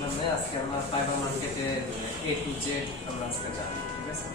মানে আজকে আমরা ফাইবার মার্কেটে A to Z আমরা আজকে জানবো, ঠিক আছে?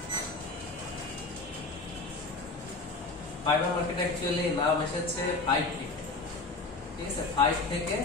ফাইবার মার্কেট অ্যাকচুয়ালি নাম এসেছে 5 থেকে, ঠিক আছে? 5 থেকে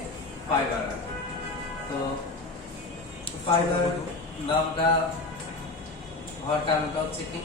ফাইবার। তো ফাইবার নামটা হওয়ার কারণটা হচ্ছে কি,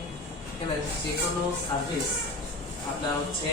এখানে যে কোনো সার্ভিস আপনার হচ্ছে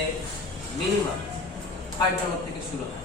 মিনিমাম $5 থেকে শুরু হয়।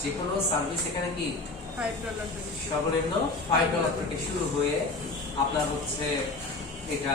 যে কোনো সার্ভিস এখানে কি $5 সর্বনিম্ন $5 থেকে শুরু হয়ে আপনার হচ্ছে এটা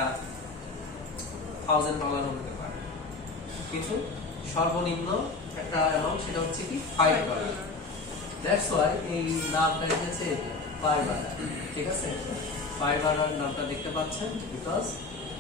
$1000 হতে পারে, কিন্তু সর্বনিম্ন একটা অ্যামাউন্ট সেটা হচ্ছে কি $5। দ্যাটস ওয়াই এই নামটা এসেছে ফাইবার, ঠিক আছে? ফাইবার নামটা দেখতে পাচ্ছেন বিকজ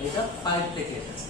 এটা 5 থেকে এসেছে।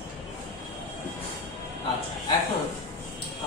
আচ্ছা, এখন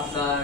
আপনার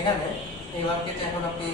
এখানে এই মার্কেটে এখন আপনি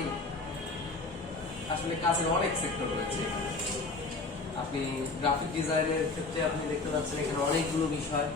আসলে কাজের অনেক সেক্টর রয়েছে। আপনি গ্রাফিক ডিজাইনের ক্ষেত্রে আপনি দেখতে পাচ্ছেন এখানে অনেকগুলো বিষয়,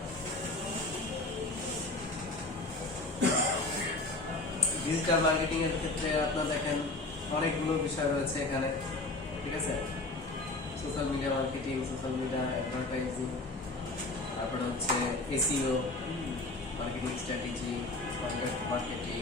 ডিজিটাল মার্কেটিং এর ক্ষেত্রে আপনারা দেখেন অনেকগুলো বিষয় রয়েছে এখানে, ঠিক আছে? Social media marketing, social media advertising, তারপরে হচ্ছে SEO, marketing strategy, content marketing,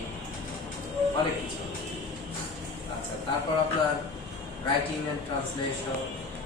অনেক কিছু। আচ্ছা, তারপর আপনার writing and translation,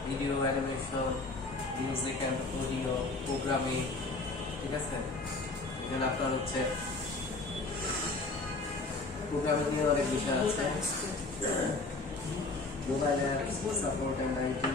video animation, music and audio, programming, ঠিক আছে? এখানে আপনার হচ্ছে প্রোগ্রামিং নিয়ে অনেক বিষয় আছে, mobile apps, support and IT.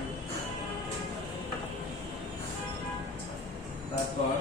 তারপর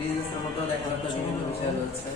বিজনেসের মধ্যে দেখেন আপনার বিভিন্ন বিষয় রয়েছে,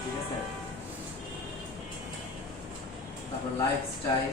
ঠিক আছে? তারপর লাইফস্টাইল,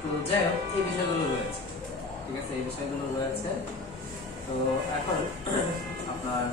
তো যাই হোক এই বিষয়গুলো রয়েছে, ঠিক আছে? এই বিষয়গুলো রয়েছে। তো এখন আপনার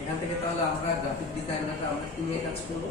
এখান থেকে তাহলে আমরা গ্রাফিক ডিজাইনাররা আমরা কি নিয়ে কাজ করব?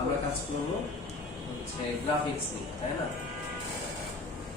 আমরা কাজ করব হচ্ছে গ্রাফিক্স নিয়ে, তাই না?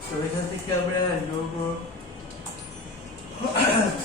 তো এখান থেকে আমরা লোগো,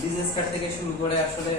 বিজনেস কার্ড থেকে শুরু করে আসলে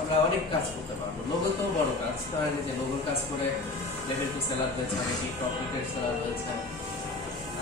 আমরা অনেক কাজ করতে পারবো। লোগো তো বড় কাজ, কারণ যে লোগোর কাজ করে লেভেল 2 সেলার হয়েছে, অনেকে টপ রেটেড সেলার হয়েছে।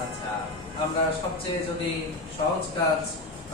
আচ্ছা, আমরা সবচেয়ে যদি সহজ কাজ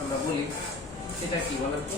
আমরা বলি সেটা কি বলেন তো?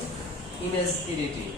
ইমেজ এডিটিং,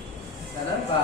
তাই না? বা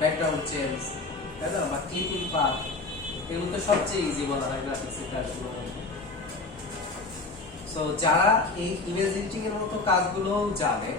ব্যাকগ্রাউন্ড চেঞ্জ, তাই না? বা ক্লিপিং পাথ, এগুলো তো সবচেয়ে ইজি বলা হয় গ্রাফিক্সের কাজগুলো। সো যারা এই ইমেজ এডিটিং এর মতো কাজগুলো জানে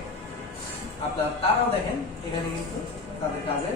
আপনার, তারাও দেখেন এখানে কিন্তু তাদের কাজের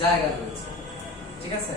জায়গা রয়েছে, ঠিক আছে?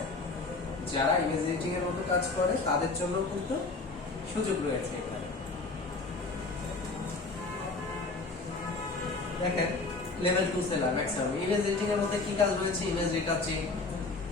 যারা ইমেজ এডিটিং এর মতো কাজ করে তাদের জন্য কিন্তু সুযোগ রয়েছে এখানে। দেখেন level 2 seller maximum image editing এর মধ্যে কি কাজ রয়েছে? ইমেজ রিটাচিং,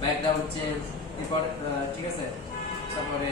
ব্যাকগ্রাউন্ড চেঞ্জ, এরপর ঠিক আছে, তারপরে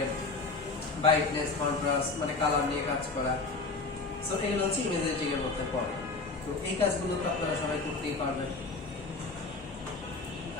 ব্রাইটনেস, কন্ট্রাস্ট, মানে কালার নিয়ে কাজ করা। সো এগুলো হচ্ছে ইমেজ এডিটিং এর মধ্যে পড়ে। তো এই কাজগুলো তো আপনারা সবাই করতেই পারবেন।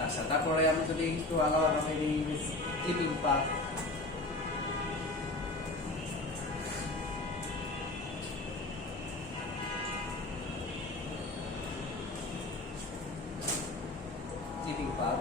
আচ্ছা, তারপরে আমি যদি একটু আলাদাভাবে ক্লিপিং পাথ, ক্লিপিং পাথ,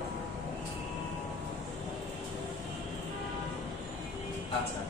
আচ্ছা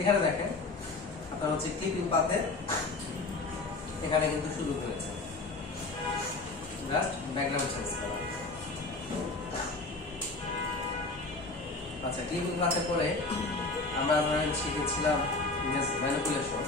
এখানে দেখেন আপনার হচ্ছে ক্লিপিং পাথে এখানে কিন্তু শুরু হয়েছে জাস্ট ব্যাকগ্রাউন্ড চেঞ্জ করা। আচ্ছা, ক্লিপিং পাথে পরে আমরা ধরেন শিখেছিলাম ইমেজ ম্যানিপুলেশন।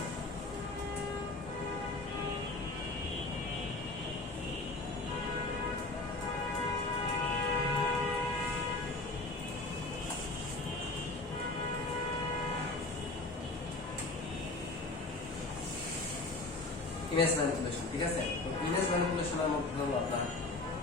ইমেজ ম্যানিপুলেশন, ঠিক আছে? তো ইমেজ ম্যানিপুলেশনের মধ্যেও আপনার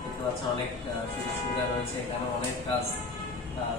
দেখতে পাচ্ছেন অনেক সুযোগ সুবিধা রয়েছে। এখানে অনেক কাজ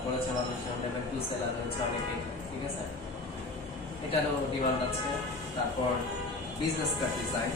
করেছে মানুষ, লেভেল 2 সেলার রয়েছে অনেকে, ঠিক আছে? এটারও ডিমান্ড আছে। তারপর business card design,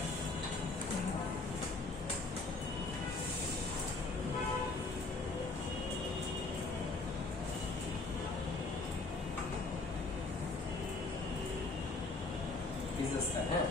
business card. হ্যাঁ,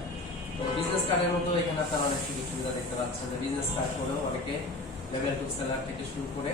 তো বিজনেস কার্ডের মতো এখানে আপনারা অনেক সুযোগ সুবিধা দেখতে পাচ্ছেন। বিজনেস কার্ড করেও অনেকে লেভেল 2 সেলার থেকে শুরু করে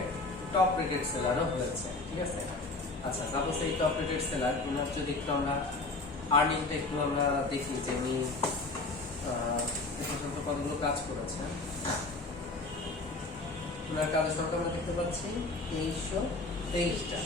টপ রেটেড সেলারও হয়েছে। ঠিক আছে, আচ্ছা সাপোজ এই টপ রেটেড সেলার ওনার যদি একটু আমরা আর্নিংটা একটু আমরা দেখি যে উনি এ পর্যন্ত কতগুলো কাজ করেছেন। ওনার কাজের সংখ্যা আমরা দেখতে পাচ্ছি 2323টা।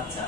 আচ্ছা,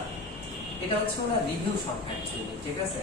এটা হচ্ছে ওনার রিভিউ সংখ্যা অ্যাকচুয়ালি। ঠিক আছে,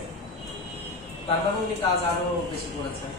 তার মানে উনি কাজ আরো বেশি করেছেন।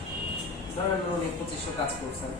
ধরেন উনি 2500 কাজ করছেন।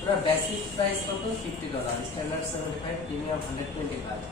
ওনার বেসিক প্রাইস কত? $50, স্ট্যান্ডার্ড 75, প্রিমিয়াম 125।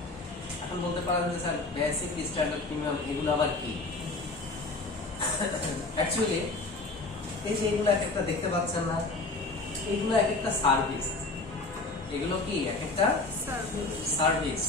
এখন বলতে পারেন যে স্যার বেসিক, স্ট্যান্ডার্ড, প্রিমিয়াম এগুলো আবার কি? অ্যাকচুয়ালি এই যে এগুলো এক একটা দেখতে পাচ্ছেন না, এগুলো এক একটা সার্ভিস। এগুলো কি এক একটা সার্ভিস।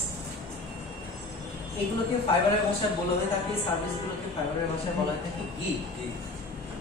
এগুলোকে ফাইবারের ভাষায় বলা হয়ে থাকে, সার্ভিসগুলোকে ফাইবারের ভাষায় বলা হয়ে থাকে গিগ।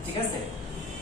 ঠিক আছে,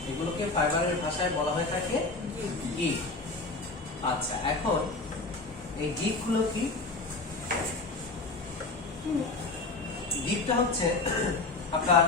এগুলোকে ফাইবারের ভাষায় বলা হয়ে থাকে গিগ। আচ্ছা, এখন এই গিগ গুলো কি? গিগটা হচ্ছে আপনার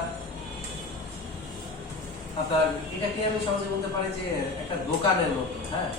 এটাকে আমি সহজে বলতে পারি যে একটা দোকানের মতো। হ্যাঁ,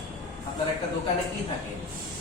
আপনার একটা দোকানে কি থাকে?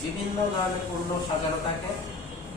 বিভিন্ন ধরনের পণ্য সাজানো থাকে।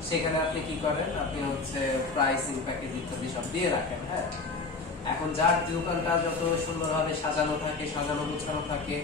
সেখানে আপনি কি করেন? আপনি হচ্ছে প্রাইসিং, প্যাকেজ ইত্যাদি সব দিয়ে রাখেন। হ্যাঁ, এখন যার দোকানটা যত সুন্দরভাবে সাজানো থাকে, সাজানো গোছানো থাকে,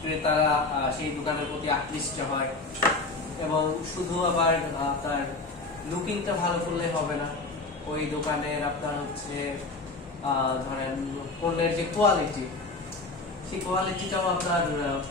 ক্রেতারা সেই দোকানের প্রতি আকৃষ্ট হয়। এবং শুধু আবার আপনার লুকিংটা ভালো করলে হবে না, ওই দোকানের আপনার হচ্ছে ধরেন পণ্যের যে কোয়ালিটি, সেই কোয়ালিটিটাও আপনার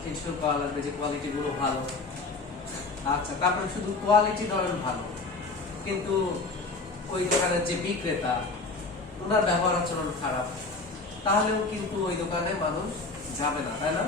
ইনশিওর করা লাগবে যে কোয়ালিটি গুলো ভালো। আচ্ছা, তারপরে শুধু কোয়ালিটি ধরেন ভালো, কিন্তু ওই দোকানের যে বিক্রেতা ওনার ব্যবহার আচরণ খারাপ, তাহলেও কিন্তু ওই দোকানে মানুষ যাবে না, তাই না?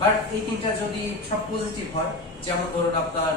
বাট এই তিনটা যদি সব পজিটিভ হয়, যেমন ধরুন আপনার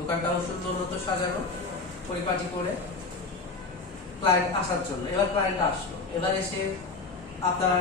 দোকানটাও সুন্দর মতো সাজানো, পরিপাটি করে ক্লায়েন্ট আসার জন্য। এবার ক্লায়েন্ট আসলো, এবার এসে আপনার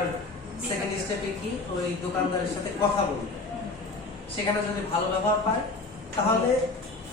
সেকেন্ড স্টেপে কি ওই দোকানদারের সাথে কথা বলবে। সেখানে যদি ভালো ব্যবহার পায় তাহলে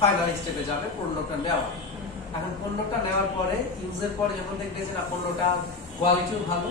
ফাইনাল স্টেপে যাবে পণ্যটা নেওয়া। এখন পণ্যটা নেওয়ার পরে ইউজের পরে যখন দেখবে যে না পণ্যটা কোয়ালিটিও ভালো,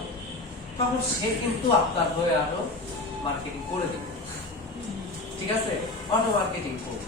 তখন সে কিন্তু আপনার হয়ে আরো মার্কেটিং করে দেবে। ঠিক আছে, অটো মার্কেটিং করবে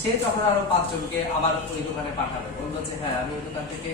সে। তখন আরো 5 জনকে আবার ওই দোকানে পাঠাবে, বলবো যে হ্যাঁ আমি ওই দোকান থেকে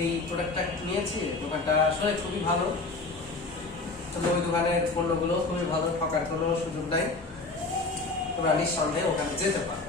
এই প্রোডাক্টটা নিয়েছি, দোকানটা আসলে খুবই ভালো, তবে ওই দোকানের পণ্যগুলো খুবই ভালো, ঠকার কোনো সুযোগ নাই, তোমরা নিঃসন্দেহে ওখানে যেতে পারো।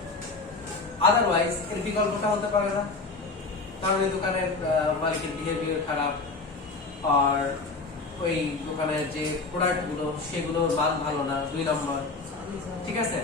আদারওয়াইজ এর বিকল্পটা হতে পারে না, কারণ এই দোকানের মালিকের বিহেভিয়ার খারাপ, আর ওই দোকানের যে প্রোডাক্ট গুলো সেগুলোর মান ভালো না, 2 নম্বর। ঠিক আছে,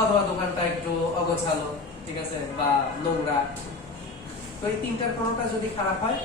অথবা দোকানটা একটু অগোছালো, ঠিক আছে, বা নোংরা। তো এই তিনটার কোনোটা যদি খারাপ হয়,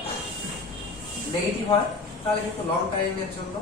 নেগেটিভ হয়, তাহলে কিন্তু লং টাইমের জন্য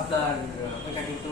আপনার এটা কিন্তু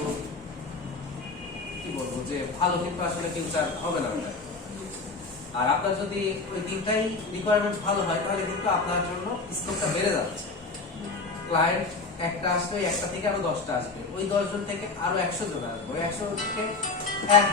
কি বলবো যে ভালো কিন্তু আসলে ফিউচার হবে না। আর আপনার যদি ওই তিনটাই রিকোয়ারমেন্ট ভালো হয়, তাহলে কিন্তু আপনার জন্য স্কোপটা বেড়ে যাচ্ছে। ক্লায়েন্ট একটা আসবে, একটা থেকে আরো 10টা আসবে, ওই 10 জন থেকে আরো 100 জন আসবে, ওই 100 থেকে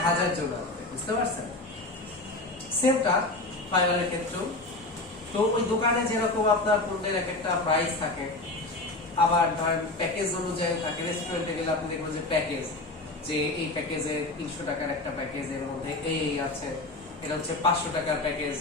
1000 জন আসবে। বুঝতে পারছেন? সেমটা ফাইবারের ক্ষেত্রেও। তো ওই দোকানে যেরকম আপনার পণ্যের এক একটা প্রাইস থাকে, আবার ধরেন প্যাকেজ অনুযায়ী থাকে। রেস্টুরেন্টে গেলে আপনি দেখবেন যে প্যাকেজ, যে এই প্যাকেজে 300 টাকার একটা প্যাকেজ, এর মধ্যে এই আছে, এটা হচ্ছে 500 টাকার প্যাকেজ,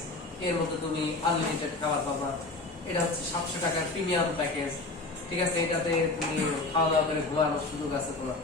এর মধ্যে তুমি আনলিমিটেড খাবার পাবা। এটা হচ্ছে 700 টাকার প্রিমিয়াম প্যাকেজ, ঠিক আছে, এটাতে তুমি খাওয়া দাওয়া করে ঘুমানোর সুযোগ আছে তোমার।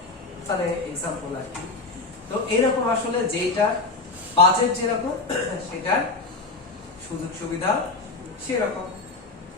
তাহলে এক্সাম্পল আর কি। তো এরকম আসলে যেটা বাজেট যেরকম সেটার সুযোগ সুবিধা সেরকম।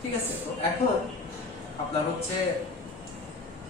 ঠিক আছে, তো এখন আপনার হচ্ছে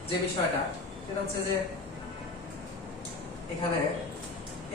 যে বিষয়টা সেটা হচ্ছে যে এখানে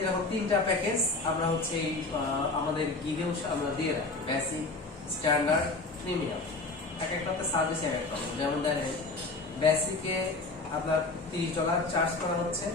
এরকম 3টা প্যাকেজ আমরা হচ্ছে আমাদের গিগেও আমরা দিয়ে রাখি, বেসিক, স্ট্যান্ডার্ড, প্রিমিয়াম। এক একটাতে সার্ভিস এক একটা। যেমন দেখেন বেসিকে আপনার $30 চার্জ করা হচ্ছে,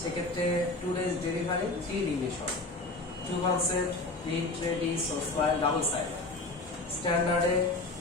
সেক্ষেত্রে 2 days delivery, 3 revision, 2 concept, print ready, source file, double side. স্ট্যান্ডার্ডে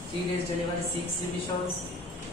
3 days delivery, 6 revisions,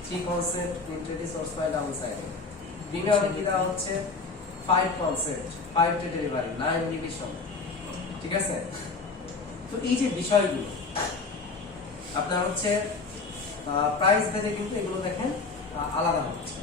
3 concept, print ready, source file, double side. প্রিমিয়ামে কি দেওয়া হচ্ছে? 5 কনসেপ্ট, 5 day ডেলিভারি, 9 রিভিশন। ঠিক আছে, তো এই যে বিষয়গুলো আপনার হচ্ছে প্রাইস ভেদে কিন্তু এগুলো দেখেন আলাদা হচ্ছে।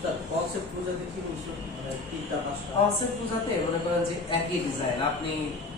স্যার কনসেপ্ট পূজাতে কি বলছো, মানে তিনটা পাঁচটা কনসেপ্ট পূজাতে মনে করেন যে একই ডিজাইন আপনি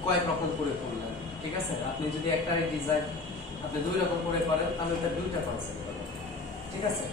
কয়েক রকম করে করলেন, ঠিক আছে? আপনি যদি একটা ডিজাইন আপনি দুই রকম করে করেন তাহলে এটা দুইটা কনসেপ্ট হবে, ঠিক আছে?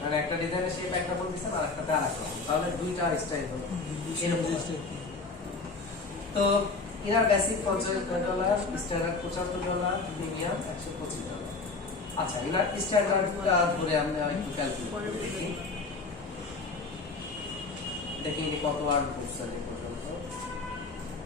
মানে একটা ডিজাইনের শেপ একরকম দিচ্ছেন আর একটাতে আরেক রকম, তাহলে দুইটা স্টাইল হলো এরকম। তো এনার বেসিক $50, স্ট্যান্ডার্ড $75, প্রিমিয়াম $125। আচ্ছা, এনার স্ট্যান্ডার্ডটা ধরে আমরা একটু ক্যালকুলেট করে দেখি। দেখি এটি কত আর্ন করছেন এই পর্যন্ত।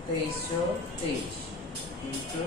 2323 ইনটু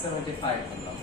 75 করলাম,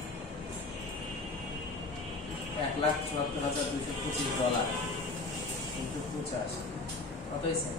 $1,74,225 ইনটু 85 কত হয়েছে?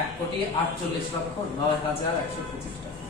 1,48,09,125 টাকা,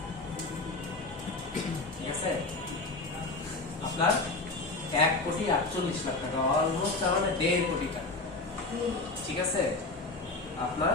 ঠিক আছে? আপনার 1,48,00,000 টাকা, অলমোস্ট আমাদের 1.5 কোটি টাকা, ঠিক আছে? আপনার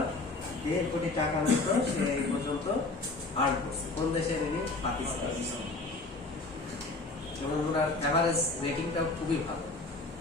1.5 কোটি টাকা মতো সে এই পর্যন্ত আর্ন করছে। কোন দেশের ইনি? পাকিস্তান। যেমন ওনার এভারেজ রেটিংটাও খুবই ভালো,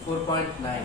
4.9,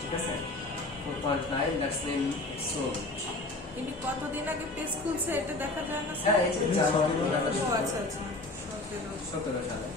ঠিক আছে? 4.9, দ্যাটস মিন সো। ইনি কতদিন আগে পেজ খুলছে এটা দেখা যায় না হ্যাঁ, এই যে জানুয়ারি ও আচ্ছা আচ্ছা 17 সালে।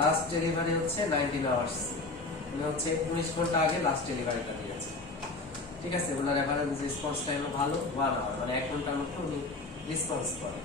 লাস্ট ডেলিভারি হচ্ছে 19 আওয়ার্স, মানে হচ্ছে 19 ঘন্টা আগে লাস্ট ডেলিভারিটা দিয়েছে, ঠিক আছে? ওনার এভারেজ রেসপন্স টাইমও ভালো, 1 আওয়ার, মানে 1 ঘন্টার মধ্যে উনি রেসপন্স করেন।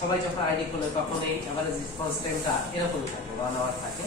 সবাই যখন আইডি খোলে তখন এই এভারেজ রেসপন্স টাইমটা এরকমই থাকে, 1 আওয়ার থাকে,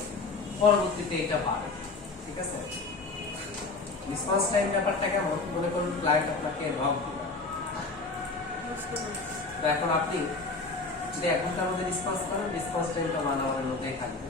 পরবর্তীতে এটা বাড়ে, ঠিক আছে? রেসপন্স টাইম ব্যাপারটা কেমন? মনে করুন ক্লায়েন্ট আপনাকে নক দিল, তো এখন আপনি যদি 1 ঘন্টার মধ্যে রেসপন্স করেন, রেসপন্স টাইমটা 1 আওয়ারের মধ্যেই থাকবে।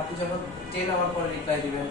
আপনি যখন 10 আওয়ার পরে রিপ্লাই দিবেন,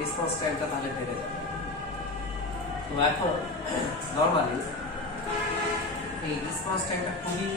রেসপন্স টাইমটা তাহলে বেড়ে যাবে। তো এখন নরমালি এই রেসপন্স টাইমটা খুবই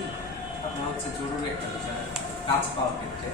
আপনার হচ্ছে জরুরি একটা বিষয় কাজ পাওয়ার ক্ষেত্রে।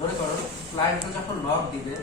মনে করুন ক্লায়েন্ট যখন নক দিবে,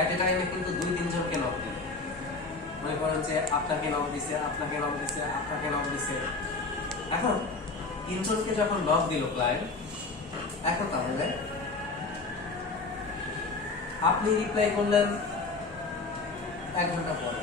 এট এ টাইমে কিন্তু 2-3 জনকে নক দিবে। মনে করেন যে আপনাকে নক দিছে, আপনাকে নক দিছে, আপনাকে নক দিছে। এখন 3 জনকে যখন নক দিল ক্লায়েন্ট, এখন তাহলে আপনি রিপ্লাই করলেন 1 ঘন্টা পরে,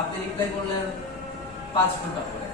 আপনি রিপ্লাই করলেন 5 ঘন্টা পরে,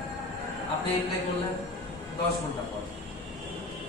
আপনি রিপ্লাই করলেন 10 ঘন্টা পরে।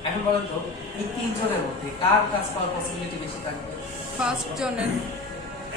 এখন বলেন তো এই 3 জনের মধ্যে কার কাজ পাওয়ার পসিবিলিটি বেশি থাকবে? ফার্স্ট জনের।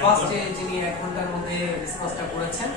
ফার্স্টে যিনি 1 ঘন্টার মধ্যে রেসপন্সটা করেছেন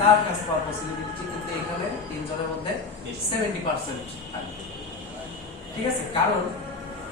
তার কাজ পাওয়ার পসিবিলিটি কিন্তু এখানে 3 জনের মধ্যে 70% থাকবে, ঠিক আছে? কারণ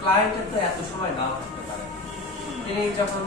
ক্লায়েন্টের তো এত সময় নাও থাকতে পারে, তিনি যখন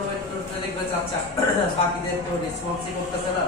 দেখবেন যে আচ্ছা বাকিদের তো রেসপন্সই করতেছে না,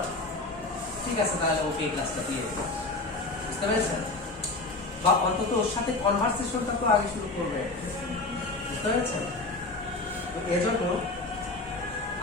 ঠিক আছে তাহলে ওকে এই ক্লাসটা দিয়ে দেবো, বুঝতে পেরেছেন? বা অন্তত ওর সাথে কনভারসেশনটা তো আগে শুরু করবে, বুঝতে পেরেছেন? তো এজন্য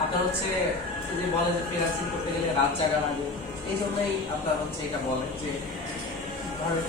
আপনার হচ্ছে যে বলে যে ফ্রিল্যান্সিং করতে গেলে রাত জাগা লাগে, এই জন্যই আপনার হচ্ছে এটা বলে যে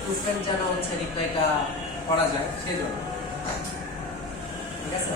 ইনস্ট্যান্ট যেন হচ্ছে রিপ্লাইটা করা যায়, সেই জন্য, ঠিক আছে?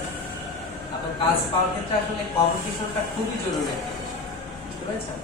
আপনার কাজ পাওয়ার ক্ষেত্রে আসলে কমিউনিকেশনটা খুবই জরুরি একটা বিষয়, বুঝতে পেরেছেন?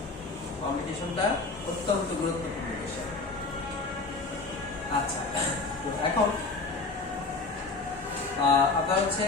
কমিউনিকেশনটা অত্যন্ত গুরুত্বপূর্ণ বিষয়। আচ্ছা, তো এখন আপনার হচ্ছে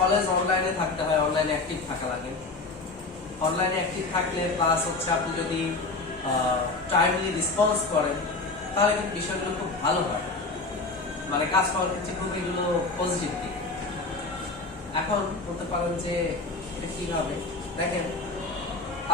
কলেজ অনলাইনে থাকতে হয়, অনলাইনে অ্যাক্টিভ থাকা লাগে। অনলাইনে অ্যাক্টিভ থাকলে প্লাস হচ্ছে আপনি যদি টাইমলি রেসপন্স করেন তাহলে কিন্তু বিষয়গুলো খুব ভালো হয়, মানে কাজ পাওয়ার ক্ষেত্রে খুব এগুলো পজিটিভ দিক। এখন বলতে পারেন যে এটা কিভাবে দেখেন,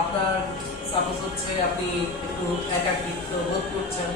আপনার সাপোজ হচ্ছে আপনি একটু একাকিত্ব বোধ করছেন,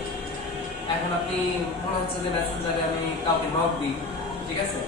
এখন আপনি মনে হচ্ছে যে মেসেঞ্জারে আমি কাউকে নক দিই, ঠিক আছে?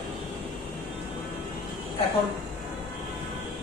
এখন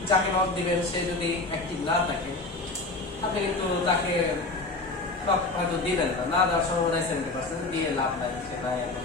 যাকে নক দিবেন সে যদি অ্যাক্টিভ না থাকে, আপনি কিন্তু তাকে নক হয়তো দিবেন না, দেওয়ার সম্ভাবনা 70%, দিয়ে লাভ নাই, সে নাই এখন,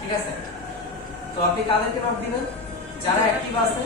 ঠিক আছে? তো আপনি কাদেরকে নক দিবেন? যারা অ্যাক্টিভ আছে,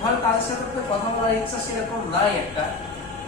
ধরেন তাদের সাথে তো কথা বলার ইচ্ছা সেরকম নাই একটা,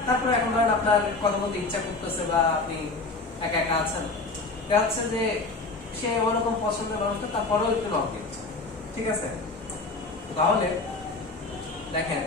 তারপরে এখন ধরেন আপনার কথা বলতে ইচ্ছা করতেছে বা আপনি একা একা আছেন, দেখাচ্ছে যে সে ওরকম পছন্দের মানুষটা, তারপরেও একটু নক দিচ্ছে, ঠিক আছে? তাহলে দেখেন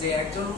যে একজন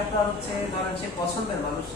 আপনার হচ্ছে ধরেন সে পছন্দের মানুষ,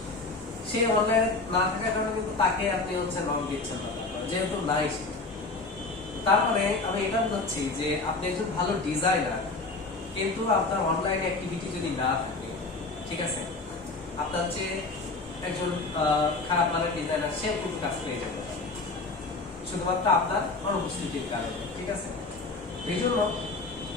সে অনলাইনে না থাকার কারণে কিন্তু তাকে আপনি হচ্ছে নক দিচ্ছেন না, যেহেতু নাই সে তার মানে আমি এটা বলছি যে আপনি একজন ভালো ডিজাইনার, কিন্তু আপনার অনলাইন অ্যাক্টিভিটি যদি না থাকে, ঠিক আছে, আপনার যে একজন খারাপ মানের ডিজাইনার সে কিন্তু কাজ পেয়ে যাবে শুধুমাত্র আপনার অনুপস্থিতির কারণে, ঠিক আছে। এই জন্য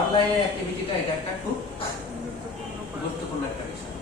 অনলাইনের অ্যাক্টিভিটিটা এটা একটা খুব গুরুত্বপূর্ণ একটা বিষয়,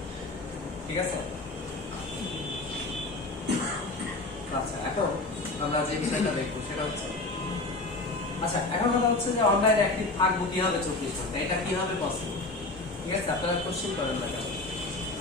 ঠিক আছে। আচ্ছা, এখন আমরা যে বিষয়টা দেখবো সেটা হচ্ছে, আচ্ছা এখন কথা হচ্ছে যে অনলাইন অ্যাক্টিভ থাকবো কিভাবে 24 ঘন্টা, এটা কিভাবে পসিবল, ঠিক আছে। আপনারা কোশ্চেন করেন না কেন,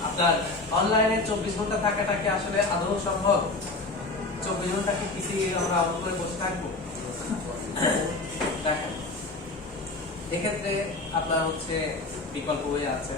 আপনার অনলাইনে 24 ঘন্টা থাকাটা কি আসলে আদৌ সম্ভব? 24 ঘন্টা কি পিসি আমরা অন করে বসে থাকবো? দেখেন, এক্ষেত্রে আপনার হচ্ছে বিকল্প হয়ে আছে,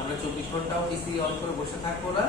আমরা 24 ঘন্টাও পিসি অন করে বসে থাকবো না,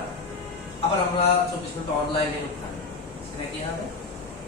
আবার আমরা 24 ঘন্টা অনলাইনে থাকবো। সেটা কি হবে?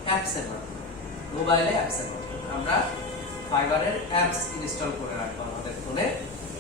অ্যাপসের মাধ্যমে, মোবাইলে অ্যাপসের মাধ্যমে আমরা ফাইবারের অ্যাপস ইনস্টল করে রাখবো আমাদের ফোনে,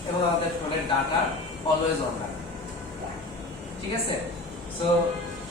এবং আমাদের ফোনের ডাটা অলওয়েজ অন রাখবো, ঠিক আছে। সো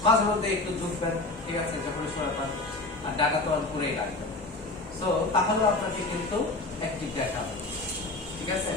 মাঝে মধ্যে একটু ঢুকবেন, ঠিক আছে, যখন সময় পান, আর ডাটা তো অন করেই রাখবেন। সো তাহলে আপনাকে কিন্তু অ্যাক্টিভ দেখাবে, ঠিক আছে।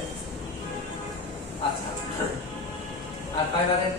আচ্ছা, আর ফাইবারের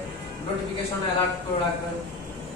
নোটিফিকেশন অ্যালার্ট করে রাখবেন,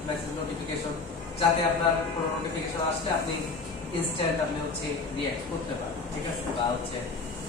মেসেজ নোটিফিকেশন, যাতে আপনার কোনো নোটিফিকেশন আসলে আপনি ইনস্ট্যান্ট আপনি হচ্ছে রিঅ্যাক্ট করতে পারেন, ঠিক আছে, বা হচ্ছে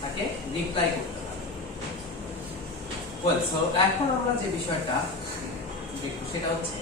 তাকে রিপ্লাই করতে পারেন। ওয়েল, সো এখন আমরা যে বিষয়টা দেখব সেটা হচ্ছে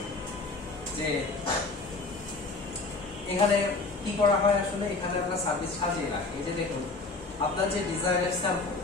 যে এখানে কি করা হয় আসলে, এখানে আমরা সার্ভিস সাজিয়ে রাখি। এই যে দেখুন, আপনার যে ডিজাইনের স্যাম্পল,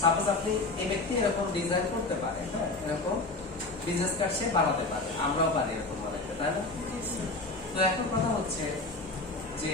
সাপোজ আপনি এই ব্যক্তি এরকম ডিজাইন করতে পারে, হ্যাঁ, এরকম বিজনেস কার্ড সে বানাতে পারে, আমরাও পারি এরকম বানাতে, তাই না? তো এখন কথা হচ্ছে যে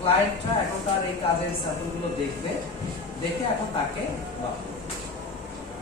ক্লায়েন্টরা এখন তার এই কাজের স্যাম্পল গুলো দেখবে, দেখে এখন তাকে,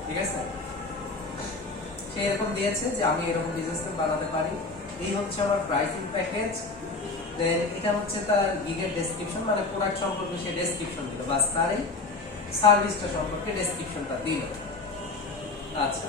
ঠিক আছে, সে এরকম দিয়েছে যে আমি এরকম বিজনেস কার্ড বানাতে পারি, এই হচ্ছে আমার প্রাইসিং প্যাকেজ, দেন এটা হচ্ছে তার গিগের ডেসক্রিপশন, মানে প্রোডাক্ট সম্পর্কে সে ডেসক্রিপশন দিল, বাস তার এই সার্ভিসটা সম্পর্কে ডেসক্রিপশনটা দিল। আচ্ছা,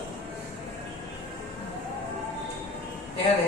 এখানে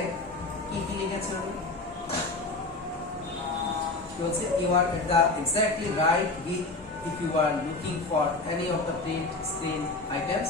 কি কি লিখেছে উনি? He বলছে you are at the exactly right gig if you are looking for any of the print screen items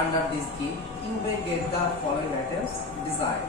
under this gig. You may get the following items: design,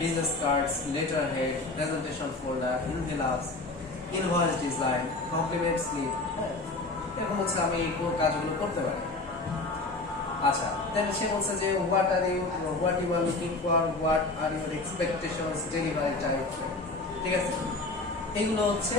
business cards, letterhead, presentation folder, envelopes, invoice design, compliment slip. এরকম হচ্ছে আমি এই কাজগুলো করতে পারি। আচ্ছা, তাহলে সে বলছে যে what you are looking for, what are your expectations, delivery time, ঠিক আছে। এগুলো হচ্ছে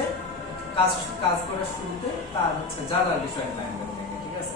কাজ করার শুরুতে তার হচ্ছে জানার বিষয় লাগবে, ঠিক আছে,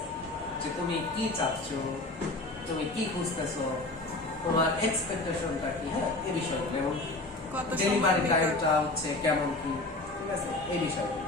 যে তুমি কি চাচ্ছ, তুমি কি খুঁজতেছো, তোমার এক্সপেকটেশনটা কি, হ্যাঁ, এই বিষয়গুলো, এবং ডেলিভারি টাইমটা হচ্ছে কেমন কি, ঠিক আছে, এই বিষয়গুলো।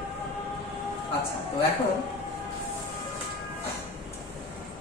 আচ্ছা, তো এখন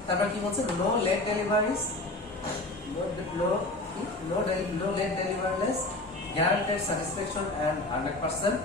তারপর কি বলছে? No late deliveries, no late deliveries, guaranteed satisfaction and 100%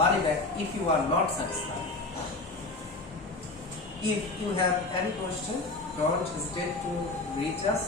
money back if you are not satisfied. If you have any question, don't hesitate to reach us.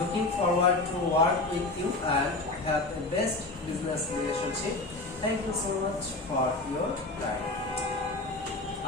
Looking forward to work with you and have the best business relationship. Thank you so much for your time.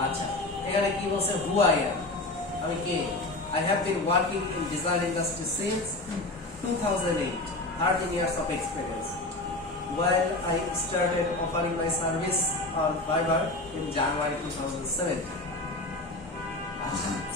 আচ্ছা, এখানে কি বলছে? Who I am, আমি কে? I have been working in design industry since 2008, 13 years of experience. While I started offering my service on Fiverr in January 2007.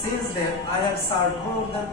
Since then, I have served more than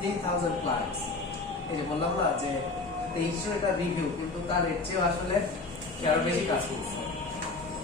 3,000 clients. এই যে বললাম না যে 2300 এটা review, কিন্তু তার এর চেয়ে আসলে আরো বেশি কাজ করছে,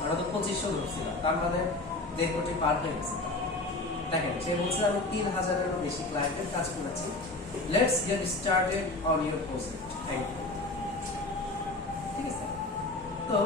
আমরা তো 2500 ধরছিলাম, তার মানে 1.5 কোটি পার ডে গেছে। দেখেন, সে বলছে আমি 3000-এরও বেশি ক্লায়েন্টের কাজ করেছি। Let's get started on your project. Thank you. ঠিক আছে, তো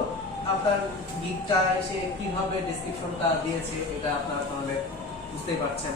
আপনার গিগটা সে কিভাবে ডেসক্রিপশনটা দিয়েছে এটা আপনারা তাহলে বুঝতেই পারছেন।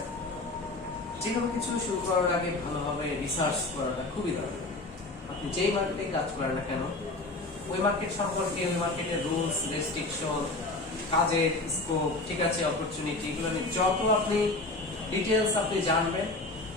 যে কোনো কিছু শুরু করার আগে ভালোভাবে রিসার্চ করাটা খুবই দরকার। আপনি যেই মার্কেটে কাজ করেন না কেন, ওই মার্কেট সম্পর্কে, ওই মার্কেটের রুলস, রেস্ট্রিকশন, কাজের স্কোপ, ঠিক আছে, অপরচুনিটি, এগুলো নিয়ে যত আপনি ডিটেলস আপনি জানবেন,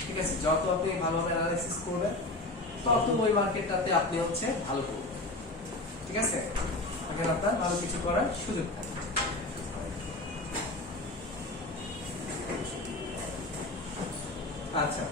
ঠিক আছে, যত আপনি ভালোভাবে অ্যানালাইসিস করবেন, তত ওই মার্কেটটাতে আপনি হচ্ছে ভালো করবেন। ঠিক আছে, তখন আপনার ভালো কিছু করার সুযোগ থাকে। আচ্ছা,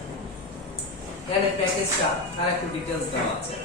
এখানে প্যাকেজটা আর একটু ডিটেইলস দেওয়া আছে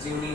যে উনি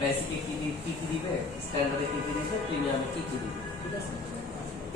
বেসিকে কি দিবে, স্ট্যান্ডার্ডে কি দিবে, প্রিমিয়ামে কি দিবে, ঠিক আছে।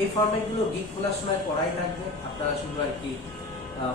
এই ফরম্যাটগুলো গিগ খোলার সময় পড়াই থাকবে, আপনারা শুধু আর কি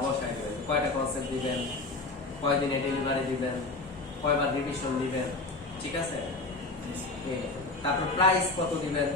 বসায় দেবেন কয়টা কনসেপ্ট দিবেন, কয়দিনে ডেলিভারি দিবেন, কয়বার রিভিশন দিবেন, ঠিক আছে। তারপর প্রাইস কত দিবেন,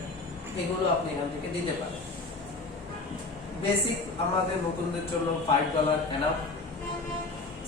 এগুলো আপনি এখান থেকে দিতে পারেন। বেসিক আমাদের নতুনদের জন্য $5 এনাফ।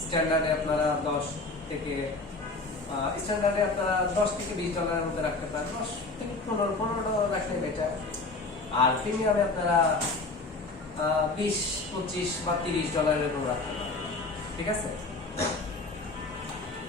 স্ট্যান্ডার্ডে আপনারা 10 থেকে $20 মধ্যে রাখতে পারেন, 10 থেকে $15 রাখলে বেটার। আর প্রিমিয়ামে আপনারা $20, $25 বা $30 এরকম রাখতে পারেন, ঠিক আছে।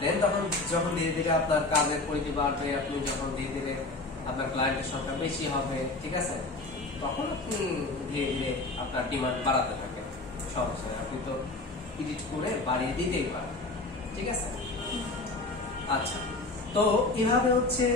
দেন তখন যখন ধীরে ধীরে আপনার কাজের পরিধি বাড়বে, আপনি যখন ধীরে ধীরে আপনার ক্লায়েন্টের সংখ্যা বেশি হবে, ঠিক আছে, তখন আপনি ধীরে ধীরে আপনার ডিমান্ড বাড়াতে থাকেন, সমস্যা নেই, আপনি তো এডিট করে বাড়িয়ে দিতেই পারেন, ঠিক আছে। আচ্ছা, তো এভাবে হচ্ছে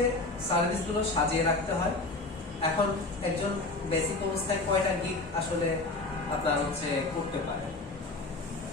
সার্ভিসগুলো সাজিয়ে রাখতে হয়। এখন একজন বেসিক অবস্থায় কয়টা গিগ আসলে আপনার হচ্ছে করতে পারে,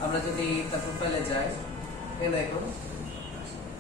আমরা যদি তার প্রোফাইলে যাই, এ দেখুন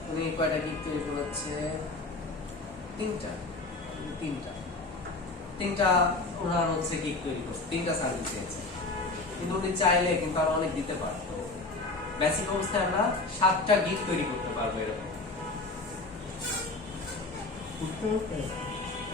উনি কয়টা গিগ তৈরি করেছে, তিনটা ওনার হচ্ছে গিগ তৈরি করছে, 3টা সার্ভিস দিয়েছে, কিন্তু উনি চাইলে কিন্তু আরো অনেক দিতে পারতো। বেসিক অবস্থায় আমরা 7টা গিগ তৈরি করতে পারবো এরকম।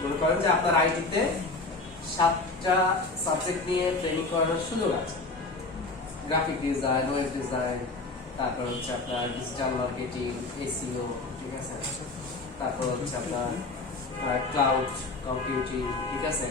মনে করেন যে আপনার আইটিতে 7টা সাবজেক্ট নিয়ে ট্রেনিং করানোর সুযোগ আছে, গ্রাফিক ডিজাইন, ওয়েব ডিজাইন, তারপর হচ্ছে আপনার ডিজিটাল মার্কেটিং, এসইও, ঠিক আছে, তারপর হচ্ছে আপনার ক্লাউড কম্পিউটিং, ঠিক আছে,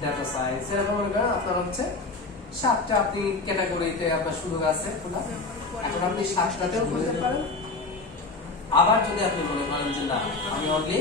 ডাটা সায়েন্স, এরকম মনে করেন আপনার হচ্ছে 7টা আপনি ক্যাটাগরিতে আপনার সুযোগ আছে খোলা। এখন আপনি 7টাতেও খুলতে পারেন। আবার যদি আপনি মনে করেন যে না, আমি অনলি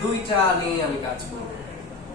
2টা নিয়ে আমি কাজ করব,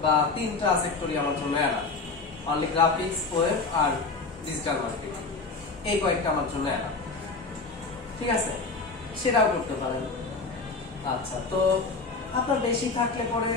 বা 3টা সেক্টরই আমার জন্য এনাফ, অনলি গ্রাফিক্স, ওয়েব আর ডিজিটাল মার্কেটিং, এই কয়েকটা আমার জন্য এনাফ, ঠিক আছে, সেটাও করতে পারেন। আচ্ছা, তো আপনার বেশি থাকলে পরে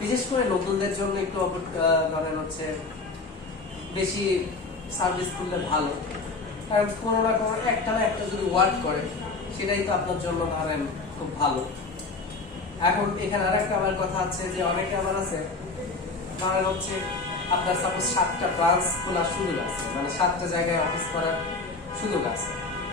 বিশেষ করে নতুনদের জন্য একটু ধরেন হচ্ছে বেশি সার্ভিস করলে ভালো, কারণ কোনো না কোনো একটা না একটা যদি ওয়ার্ক করে সেটাই তো আপনার জন্য ধরেন খুব ভালো। এখন এখানে আরেকটা আমার কথা আছে যে অনেকে আমার আছে ধরেন হচ্ছে আপনার সাপোজ 7টা ব্রাঞ্চ খোলার সুযোগ আছে, মানে 7টা জায়গায় অফিস করার সুযোগ আছে,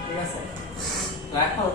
ঠিক আছে। তো এখন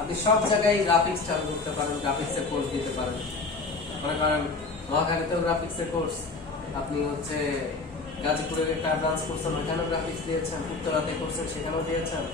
আপনি সব জায়গায় গ্রাফিক্স চালু করতে পারেন, গ্রাফিক্সের কোর্স দিতে পারেন। মনে করেন মহাখালীতেও গ্রাফিক্সের কোর্স, আপনি হচ্ছে গাজীপুরে একটা ব্রাঞ্চ করছেন, ওইখানেও গ্রাফিক্স দিয়েছেন, উত্তরাতে করছেন, সেখানেও দিয়েছেন,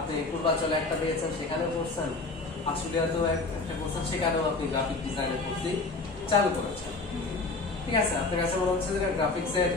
আপনি পূর্বাঞ্চলে একটা দিয়েছেন, সেখানেও করছেন, আশুলিয়াতেও একটা করছেন, সেখানেও আপনি গ্রাফিক ডিজাইনের কোর্স চালু করেছেন, ঠিক আছে। আপনার কাছে মনে হচ্ছে যে গ্রাফিক্সের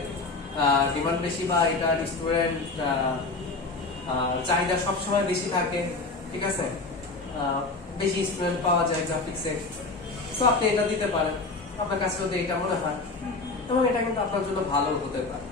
ডিমান্ড বেশি বা এটা স্টুডেন্ট চাহিদা সবসময় বেশি থাকে, ঠিক আছে, বেশি স্টুডেন্ট পাওয়া যায় গ্রাফিক্সে, তো আপনি এটা দিতে পারেন আপনার কাছে যদি এটা মনে হয়, এবং এটা কিন্তু আপনার জন্য ভালো হতে পারে,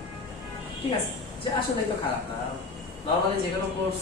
ঠিক আছে। যে আসলে তো খারাপ না, নর্মালি যে কোনো কোর্স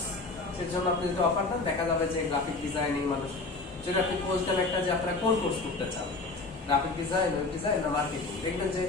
এর জন্য আপনি যদি অফার দেন, দেখা যাবে যে গ্রাফিক ডিজাইনিং মানুষ যেটা আপনি কোর্স দেন একটা যে আপনারা কোন কোর্স করতে চান, গ্রাফিক ডিজাইন, ওয়েব ডিজাইন না মার্কেটিং, দেখবেন যে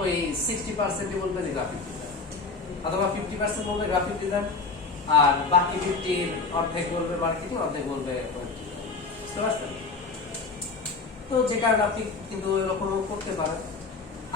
ওই 60% বলবে যে গ্রাফিক ডিজাইন, অথবা 50% বলবে গ্রাফিক ডিজাইন, আর বাকি 50 অর্ধেক বলবে মার্কেটিং, অর্ধেক বলবে ওয়েব ডিজাইন, বুঝতে পারছেন? তো যে কারণে আপনি কিন্তু এরকমও করতে পারেন।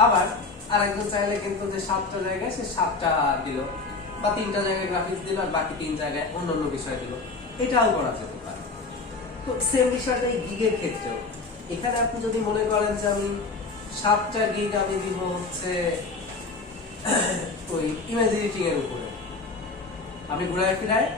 আবার আরেকজন চাইলে কিন্তু যে 7টা জায়গায় সে 7টা দিল, বা 3টা জায়গায় গ্রাফিক্স দিল আর বাকি 3 জায়গায় অন্যান্য বিষয় দিল, এটাও করা যেতে পারে। তো সেম বিষয়টা এই গিগের ক্ষেত্রেও, এখানে আপনি যদি মনে করেন যে আমি 7টা গিগ আমি দিব হচ্ছে ওই ইমেজ এডিটিং এর উপরে, আমি ঘুরায় ফিরায়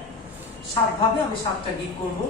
7 ভাবে আমি 7টা গিগ করব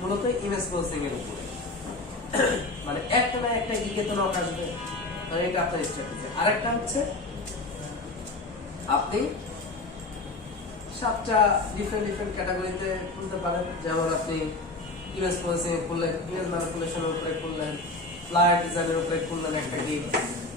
মূলত ইমেজ প্রসেসিং এর উপরে, মানে একটা না একটা গিগে তো নক আসবে, মানে এটা আপনার স্ট্র্যাটেজি। আরেকটা হচ্ছে আপনি 7টা ডিফারেন্ট ক্যাটাগরিতে খুলতে পারেন, যেমন আপনি ইমেজ প্রসেসিং এ খুললেন, ইমেজ ম্যানিপুলেশনের উপরে খুললেন, ফ্লায়ার ডিজাইনের উপরে খুললেন একটা গিগ,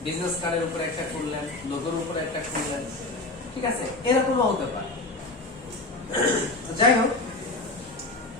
বিজনেস কার্ডের উপরে একটা খুললেন, লোগোর উপরে একটা খুললেন, ঠিক আছে, এরকমও হতে পারে। তো যাই হোক,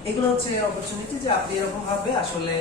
এগুলো হচ্ছে অপরচুনিটি যে আপনি এরকম ভাবে আসলে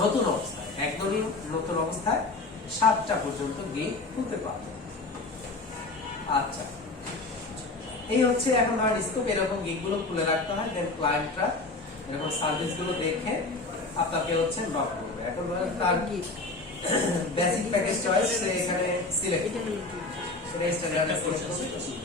নতুন অবস্থায়, একদমই নতুন অবস্থায় 7টা পর্যন্ত গিগ খুলতে পারবেন। আচ্ছা, এই হচ্ছে এখন ধরেন স্কোপ, এরকম গিগ গুলো খুলে রাখতে হয়, দেন ক্লায়েন্টরা এরকম সার্ভিস গুলো দেখে আপনাকে হচ্ছে নক করবে। এখন ধরেন তার বেসিক প্যাকেজ চয়েস এখানে সিলেক্ট এটা হলো কি? একটা question ছিল।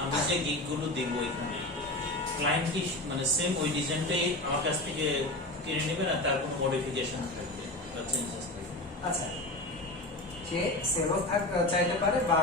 আমি যে গিগ গুলো দেবো এখানে ক্লায়েন্ট কি মানে সেম ওই ডিজাইনটাই আমার কাছ থেকে কিনে নেবে না, তার কোনো মডিফিকেশন থাকবে বা চেঞ্জেস থাকবে? আচ্ছা, সে সেলও চাইতে পারে বা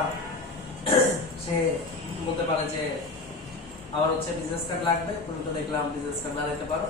সে বলতে পারে যে আমার হচ্ছে বিজনেস কার্ড লাগবে, তুমি তো দেখলাম বিজনেস কার্ড না দিতে পারো,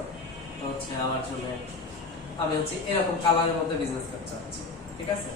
তো হচ্ছে আমার জন্য আমি হচ্ছে এরকম কালারের মধ্যে বিজনেস কার্ড চাচ্ছি, ঠিক আছে?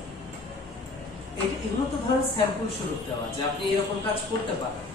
এগুলো তো ধরেন স্যাম্পল শুরু দেওয়া যে আপনি এরকম কাজ করতে পারেন,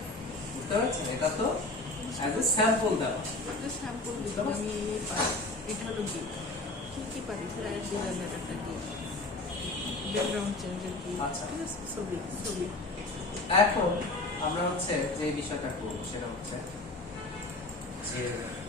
বুঝতে পারছেন? এটা তো অ্যাজ এ স্যাম্পল দেওয়া। এটা স্যাম্পল দিতে আমি পারি। এটা হলো কি? কি পারি? ফ্ল্যাট ডিজাইনের একটা কি? ব্যাকগ্রাউন্ড চেঞ্জের কি? আচ্ছা। ঠিক আছে? ছবি। এখন আমরা হচ্ছে যে বিষয়টা করব সেটা হচ্ছে যে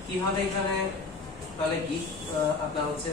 কিভাবে এখানে তাহলে গিগ আপনার হচ্ছে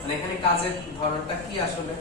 মানে এখানে কাজের ধরনটা কি আসলে।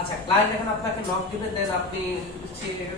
আচ্ছা, ক্লায়েন্ট এখন আপনাকে নক দিবে, দেন আপনি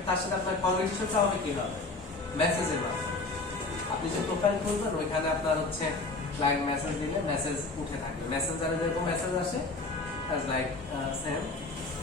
তার সাথে আপনার কমিউনিকেশনটা হবে কিভাবে? মেসেজের মাধ্যমে। আপনি যে প্রোফাইল খুলবেন ওইখানে আপনার হচ্ছে ক্লায়েন্ট মেসেজ দিলে মেসেজ উঠে থাকবে, মেসেঞ্জারে যেরকম মেসেজ আসে অ্যাজ লাইক সেম,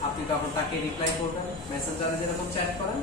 আপনি তখন তাকে রিপ্লাই করবেন। মেসেঞ্জারে যেরকম চ্যাট করেন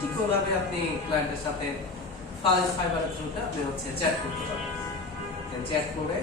ঠিক ওইভাবে আপনি ক্লায়েন্টের সাথে ফাইবারের থ্রুতে আপনি হচ্ছে চ্যাট করতে পারবেন। চ্যাট করে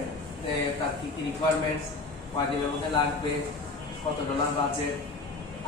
তার কি কি রিকোয়ারমেন্টস, কয়দিনের মধ্যে লাগবে, কত ডলার বাজেট,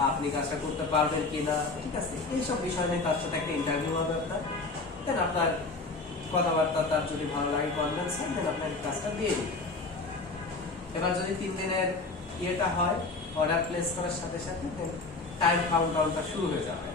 আপনি কাজটা করতে পারবেন কিনা, ঠিক আছে? এইসব বিষয় নিয়ে তার সাথে একটা ইন্টারভিউ হবে আপনার, দেন আপনার কথাবার্তা তার যদি ভালো লাগে কনভেন্স হয়, দেন আপনার কাজটা দিয়ে দিবেন। এবার যদি 3 দিনের ইয়েটা হয়, অর্ডার প্লেস করার সাথে সাথে টাইম কাউন্টডাউনটা শুরু হয়ে যাবে।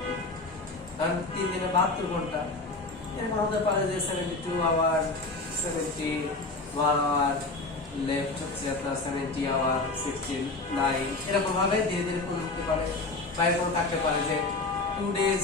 কারণ 3 দিনে 72 ঘন্টা, এরকম হতে পারে যে 72 আওয়ার, 71 আওয়ার, লেফট হচ্ছে আপনার 70 আওয়ার, 69, এরকম ভাবে ধীরে ধীরে করে দিতে পারে। বা এরকম থাকতে পারে যে 2 days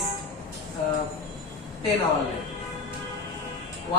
10 hour left,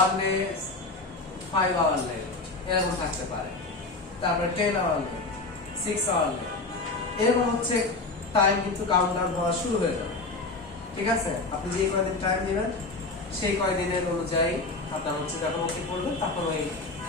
1 day 5 hour left, এরকম থাকতে পারে। তারপরে 10 আওয়ার লেফট, 6 আওয়ার লেফট, এরকম হচ্ছে টাইম কিন্তু কাউন্টডাউন হওয়া শুরু হয়ে যাবে, ঠিক আছে? আপনি যে কয়দিন টাইম দিবেন সেই কয়দিনের অনুযায়ী আপনার হচ্ছে যখন ওকে করবেন তখন ওই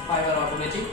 ফাইবার অটোমেটিক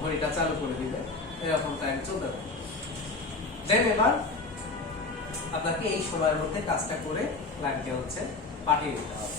ঘড়িটা চালু করে দিবে, এরকম টাইম চলতে হবে। দেন এবার আপনাকে এই সময়ের মধ্যে কাজটা করে ক্লায়েন্টকে হচ্ছে পাঠিয়ে দিতে হবে।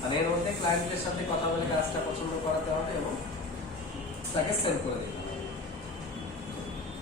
মানে এর মধ্যে ক্লায়েন্টের সাথে কথা বলে কাজটা পছন্দ করাতে হবে এবং তাকে সেল করে দিতে হবে,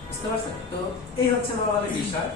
বুঝতে পারছেন? তো এই হচ্ছে নরমালি বিষয়,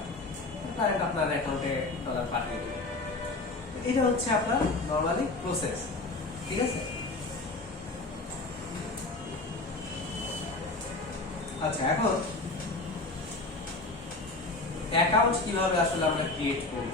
ক্লায়েন্ট আপনার অ্যাকাউন্টে ডলার পাঠিয়ে দেবে। এটা হচ্ছে আপনার নরমালি প্রসেস, ঠিক আছে? আচ্ছা, এখন অ্যাকাউন্ট কিভাবে আসলে আমরা ক্রিয়েট করব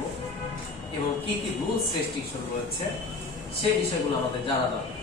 এবং কি কি রুলস রেস্ট্রিকশন রয়েছে সেই বিষয়গুলো আমাদের জানা দরকার।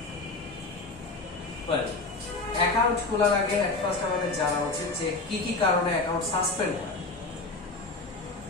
অ্যাকাউন্ট খোলার আগে ফার্স্ট আমাদের জানা উচিত যে কি কি কারণে অ্যাকাউন্ট সাসপেন্ড হয়,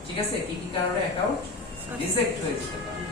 ঠিক আছে? কি কি কারণে অ্যাকাউন্ট রিজেক্ট হয়ে যেতে পারে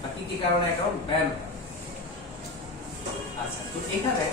বা কি কি কারণে অ্যাকাউন্ট ব্যান হয়। আচ্ছা, তো এখানে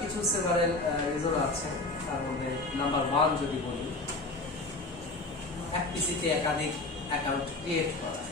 কিছু সেভারেল রিজন আছে, তার মধ্যে নাম্বার 1 যদি বলি, এক পিসিতে একাধিক অ্যাকাউন্ট ক্রিয়েট করা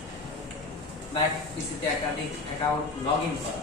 বা এক পিসিতে একাধিক অ্যাকাউন্ট লগ ইন করা,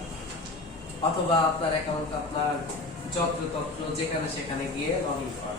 অথবা আপনার অ্যাকাউন্ট আপনার যত্রতত্র যেখানে সেখানে গিয়ে লগ ইন করা।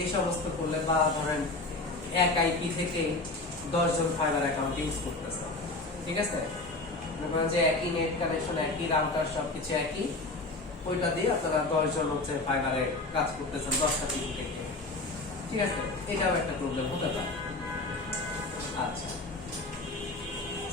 এই সমস্ত করলে, বা ধরেন এক আইপি থেকে 10 জন ফাইবার অ্যাকাউন্ট ইউজ করতেছে, ঠিক আছে? মনে করেন যে একই নেট কানেকশন, একই রাউটার, সবকিছু একই, ওইটা দিয়ে আপনারা 10 জন হচ্ছে ফাইবারে কাজ করতেছেন 10টা পিসি থেকে, ঠিক আছে? এটাও একটা প্রবলেম হতে পারে। আচ্ছা,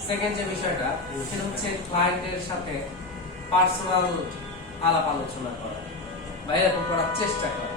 সেকেন্ড যে বিষয়টা সেটা হচ্ছে ক্লায়েন্টের সাথে পার্সোনাল আলাপ আলোচনা করা বা এরকম করার চেষ্টা করা।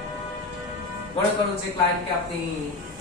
মনে করুন যে ক্লায়েন্টকে আপনি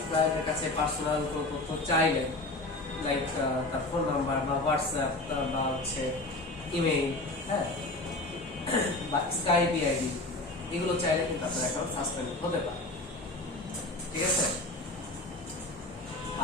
ক্লায়েন্টের কাছে পার্সোনাল কোনো তথ্য চাইলেন, লাইক তার ফোন নাম্বার বা হোয়াটসঅ্যাপ বা হচ্ছে ইমেইল, হ্যাঁ, বা স্কাইপ আইডি, এগুলো চাইলে কিন্তু আপনার অ্যাকাউন্ট সাসপেন্ড হতে পারে, ঠিক আছে?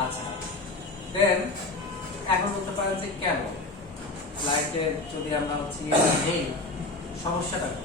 আচ্ছা, দেন এখন বলতে পারেন যে কেন ক্লায়েন্টের যদি আমরা হচ্ছে নেই, সমস্যাটা কি?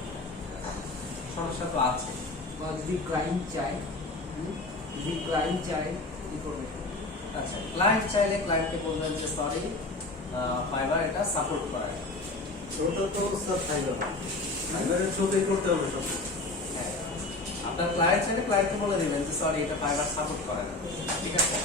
সমস্যা তো আছে। বা যদি ক্লায়েন্ট চায়, যদি ক্লায়েন্ট চায় কি করবে? আচ্ছা, ক্লায়েন্ট চাইলে ক্লায়েন্টকে বলবেন যে সরি, ফাইবার এটা সাপোর্ট করে না। ওটা তো স্যার ফাইবারের ছবি করতে হবে সব। হ্যাঁ, আপনার ক্লায়েন্ট চাইলে ক্লায়েন্টকে বলে দিবেন যে সরি, এটা ফাইবার সাপোর্ট করে না। ঠিক আছে?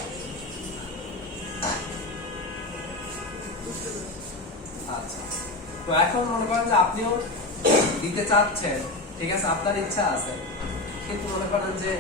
আচ্ছা, তো এখন মনে করেন যে আপনিও দিতে চাচ্ছেন, ঠিক আছে, আপনার ইচ্ছা আছে, কিন্তু মনে করেন যে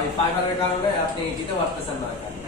ওই ফাইবারের কারণে আপনি দিতে পারতেছেন না এখানে।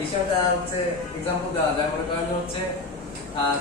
বিষয়টা হচ্ছে এক্সাম্পল দেওয়া যায়, মনে করেন যে হচ্ছে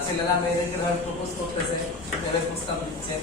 ছেলেরা মেয়েদেরকে ধরে প্রপোজ করতেছে, মেয়েদের প্রস্তাব দিচ্ছে,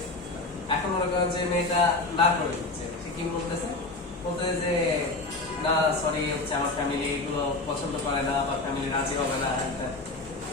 এখন মনে করেন যে মেয়েটা না করে দিচ্ছে, সে কি বলতেছে? বলতেছে যে না সরি, হচ্ছে আমার ফ্যামিলি এগুলো পছন্দ করে না বা ফ্যামিলি রাজি হবে না।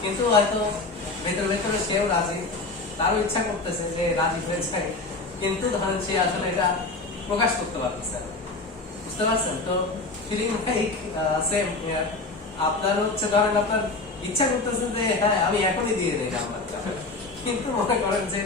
কিন্তু হয়তো ভেতরে ভেতরে সেও রাজি, তারও ইচ্ছা করতেছে যে রাজি হয়ে যায়, কিন্তু ধরেন সে আসলে এটা প্রকাশ করতে পারতেছে না। বুঝতে পারছেন তো? Feeling like same. আপনার হচ্ছে ধরেন আপনার ইচ্ছা করতেছে যে হ্যাঁ আমি এখনই দিয়ে দেই আমার, কিন্তু মনে করেন যে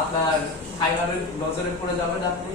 আপনার ফাইবারের নজরে পড়ে যাবেন আপনি,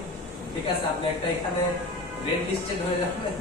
ঠিক আছে, আপনি একটা এখানে রেড লিস্টেড হয়ে যাবেন,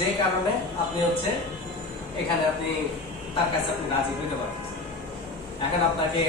যে কারণে আপনি হচ্ছে এখানে আপনি তার কাছে আপনি রাজি হইতে পারতেছেন। এখন আপনাকে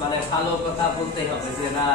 মানে ভালো কথা বলতেই হবে যে না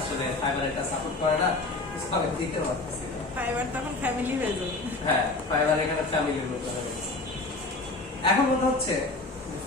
আসলে ফাইবার এটা সাপোর্ট করে না, আমি দিতে পারতেছি না। ফাইবার তখন ফ্যামিলি হয়ে যাবে। হ্যাঁ, ফাইবার এখানে ফ্যামিলির মতো হয়ে গেছে। এখন কথা হচ্ছে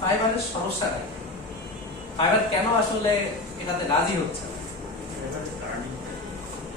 ফাইবারের সমস্যাটা কি? ফাইবার কেন আসলে এটাতে রাজি হচ্ছে না?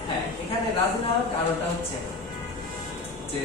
হ্যাঁ, এখানে রাজি না হওয়ার কারণটা হচ্ছে যে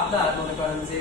আপনার মনে করেন যে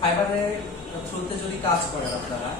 ফাইবারের থ্রুতে যদি কাজ করেন আপনারা,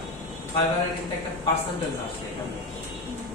ফাইবারের কিন্তু একটা পার্সেন্টেজ আসছে, এখানে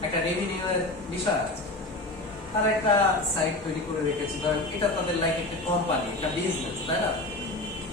একটা রেভিনিউ এর বিষয় আছে। তারা একটা সাইট তৈরি করে রেখেছে, ধরেন এটা তাদের লাইক একটা কোম্পানি, একটা বিজনেস, তাই না?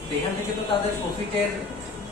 তো এখান থেকে তো তাদের প্রফিটের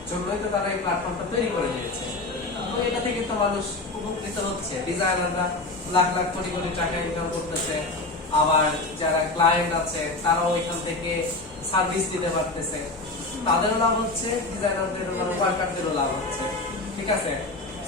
জন্যই তো তারা এই প্ল্যাটফর্মটা তৈরি করে দিয়েছে। তো এটা থেকে তো মানুষ উপকৃত হচ্ছে, ডিজাইনাররা লাখ লাখ কোটি কোটি টাকা ইনকাম করতেছে, আবার যারা ক্লায়েন্ট আছে তারাও এখান থেকে সার্ভিস দিতে পারতেছে, তাদেরও লাভ হচ্ছে, ডিজাইনারদেরও লাভ, ওয়ার্কারদেরও লাভ হচ্ছে। ঠিক আছে,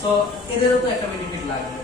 তো এদেরও তো একটা বেনিফিট লাগবে।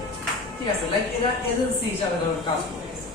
ঠিক আছে, লাইক এরা এজেন্সি হিসাবে ধরুন কাজ করতেছে।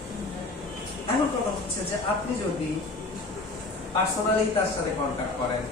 এখন কথা হচ্ছে যে আপনি যদি পার্সোনালি তার সাথে কন্ট্যাক্ট করেন,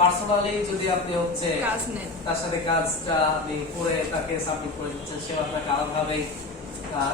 পার্সোনালি যদি আপনি হচ্ছে কাজ নেন, তার সাথে কাজটা আপনি করে তাকে সাবমিট করে দিচ্ছেন, সে আপনাকে আলাদাভাবে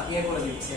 ইয়ে করে দিচ্ছে,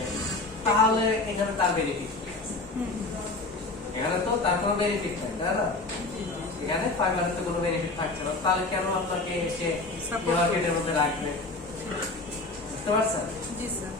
তাহলে এখানে তার বেনিফিট এখানে তো তার কোনো বেনিফিট নেই, তাই না? এখানে ফাইবারের তো কোনো বেনিফিট থাকছে না, তাহলে কেন আপনাকে সে মার্কেটের মধ্যে রাখবে? বুঝতে পারছেন? জি স্যার।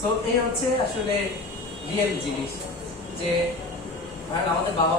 সো এই হচ্ছে আসলে রিয়েল জিনিস, যে আমাদের বাবা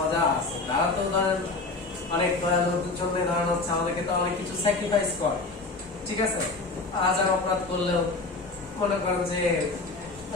মা যারা আছে তারা তো ধরেন অনেক জন্য ধরেন হচ্ছে আমাদেরকে তো অনেক কিছু স্যাক্রিফাইস করে। ঠিক আছে, আজার অপরাধ করলেও মনে করেন যে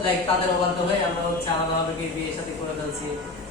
লাইক তাদের অবাধ্য হয়ে আমরা হচ্ছে আলাদাভাবে বিয়ে সাথে করে ফেলছি।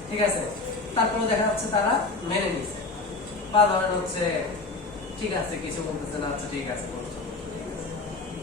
ঠিক আছে, তারপরে দেখা যাচ্ছে তারা মেনে নিছে, বা ধরেন হচ্ছে ঠিক আছে কিছু বলতেছে না, আচ্ছা ঠিক আছে,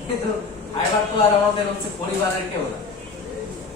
কিন্তু ফাইবার তো আর আমাদের হচ্ছে পরিবারের কেউ না।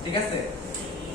ঠিক আছে,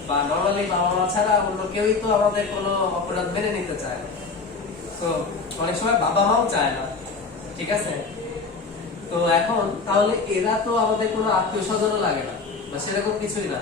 বা নর্মালি বাবা মা ছাড়া অন্য কেউই তো আমাদের কোনো অপরাধ মেনে নিতে চায় না। তো অনেক সময় বাবা মাও চায় না। ঠিক আছে, তো এখন তাহলে এরা তো আমাদের কোনো আত্মীয় স্বজনও লাগে না বা সেরকম কিছুই না।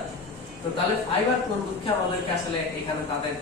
তো তাহলে ফাইবার কোন দুঃখে আমাদেরকে আসলে এখানে তাদের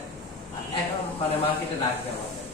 মানে মার্কেটে রাখবে আমাদের।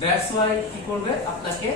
দ্যাটস ওয়াই কি করবে, আপনাকে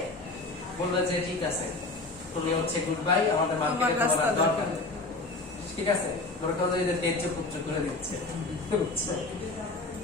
বলবে যে ঠিক আছে তুমি হচ্ছে গুড বাই, আমাদের মার্কেটে তোমার দরকার নেই। ঠিক আছে, মনে করো যে তেজ্য পুত্র করে দিচ্ছে,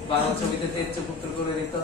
বাংলা ছবিতে তেজ্য পুত্র করে দিত,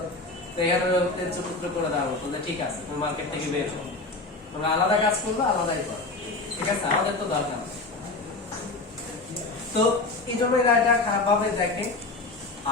তো এখানে তেজ্য পুত্র করে দেওয়া হতো, ঠিক আছে তুমি মার্কেট থেকে বের হো, তোমরা আলাদা কাজ করবো, আলাদাই করো। ঠিক আছে, আমাদের তো দরকার। তো এই জন্য এরা এটা খারাপ ভাবে দেখে।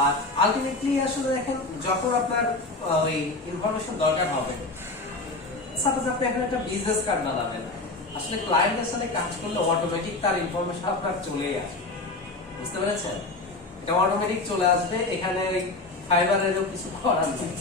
আর আলটিমেটলি আসলে দেখেন, যখন আপনার ওই ইনফরমেশন দরকার হবে, সাপোজ আপনি এখন একটা বিজনেস কার্ড বানাবেন, আসলে ক্লায়েন্টের সাথে কাজ করলে অটোমেটিক তার ইনফরমেশন আপনার চলেই আসবে। বুঝতে পেরেছেন? এটা অটোমেটিক চলে আসবে, এখানে ওই ফাইবারেরও কিছু করার নেই।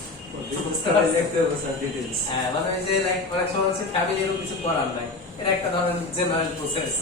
হ্যাঁ, মানে ওই যে লাইক অনেক সময় হচ্ছে ফ্যামিলিরও কিছু করার নাই, এটা একটা ধরনের জেনারেল প্রসেস।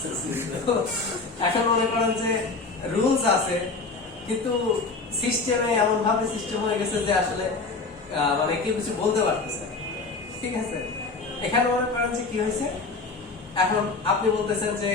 এখন মনে করেন যে রুলস আছে, কিন্তু সিস্টেমে এমন ভাবে সিস্টেম হয়ে গেছে যে আসলে মানে কেউ কিছু বলতে পারতেছে না। ঠিক আছে, এখানে মনে করেন যে কি হয়েছে, এখন আপনি বলতেছেন যে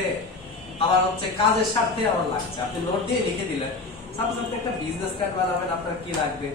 আমার হচ্ছে কাজের স্বার্থে আমার লাগছে, আপনি নোট দিয়ে লিখে দিলেন। সাপোজ আপনি একটা বিজনেস কার্ড বানাবেন, আপনার কি লাগবে,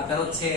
আপনার হচ্ছে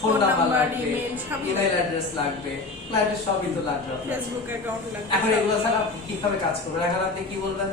ফোন Phone নাম্বার number, লাগবে, email, সবই ইমেল অ্যাড্রেস লাগবে, ক্লায়েন্টের সবই তো লাগবে আপনার। ফেসবুক অ্যাকাউন্ট লাগবে। এখন এগুলো ছাড়া আপনি কিভাবে কাজ করবেন? এখন আপনি কি বলবেন,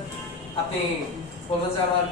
আপনি বলবেন যে আমার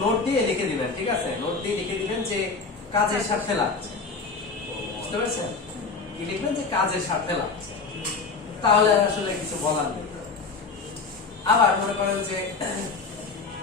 নোট দিয়ে লিখে দিবেন। ঠিক আছে, নোট দিয়ে লিখে দিবেন যে কাজের স্বার্থে লাগছে, বুঝতে পেরেছেন? কি লিখবেন যে কাজের স্বার্থে লাগছে, তাহলে আসলে কিছু বলার নেই। আবার মনে করেন যে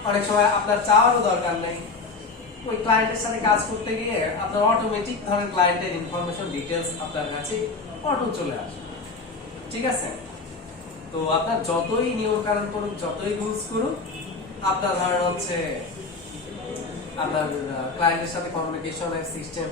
অনেক সময় আপনার চাওয়ারও দরকার নেই, ওই ক্লায়েন্টের সাথে কাজ করতে গিয়ে আপনার অটোমেটিক ধরেন ক্লায়েন্টের ইনফরমেশন ডিটেলস আপনার কাছে অটো চলে আসে। ঠিক আছে, তো আপনার যতই নিয়ম কানুন করুক, যতই রুলস করুক, আপনার ধরেন হচ্ছে আপনার ক্লায়েন্টের সাথে কমিউনিকেশনের সিস্টেম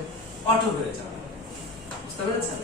অটো হয়ে যাবে, বুঝতে পেরেছেন?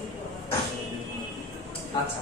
আচ্ছা,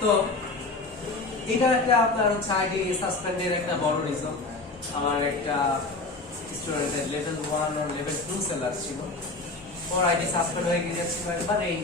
তো এটা একটা আপনার হচ্ছে আইডি সাসপেন্ডের একটা বড় রিজন। আমার একটা স্টুডেন্টের লেভেল 1 আর লেভেল 2 সেলার ছিল, ওর আইডি সাসপেন্ড হয়ে গিয়েছিল একবার। এই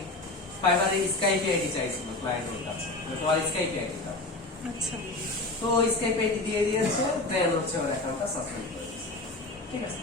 ফাইবারে স্কাইপ আইডি চাইছিল ক্লায়েন্টের কাছে, তোমার স্কাইপ আইডি দাও। আচ্ছা, তো স্কাইপ আইডি দিয়ে দিয়েছে, দেন হচ্ছে ওর অ্যাকাউন্টটা সাসপেন্ড করে দিয়েছে। ঠিক আছে,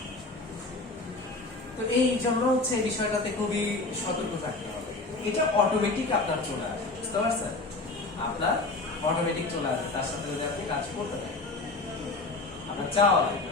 তো এই জন্য হচ্ছে এই বিষয়টাতে খুবই সতর্ক থাকতে হবে। এটা অটোমেটিক আপনার চলে আসে, বুঝতে পারছেন? আপনার অটোমেটিক চলে আসে, তার সাথে যদি আপনি কাজ করতে থাকেন, আপনার চাওয়া লাগবে।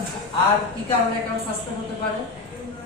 আচ্ছা, আর কি কারণে অ্যাকাউন্ট সাসপেন্ড হতে পারে?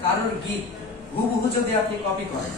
কারোর গিগ হুবহু যদি আপনি কপি করেন,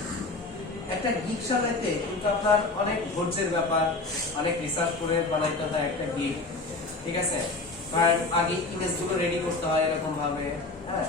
একটা গিগ সাজাইতে কিন্তু আপনার অনেক ধৈর্যের ব্যাপার, অনেক রিসার্চ করে বানাইতে হয় একটা গিগ। ঠিক আছে, কারণ আগে ইমেজ গুলো রেডি করতে হয় এরকম ভাবে, হ্যাঁ,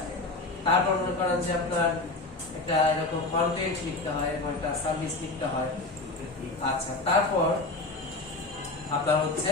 তারপর মনে করেন যে আপনার একটা এরকম কন্টেন্ট লিখতে হয় এবং একটা সার্ভিস লিখতে হয়। আচ্ছা, তারপর আপনার হচ্ছে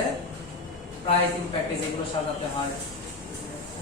প্রাইসিং প্যাকেজ এগুলো সাজাতে হয়,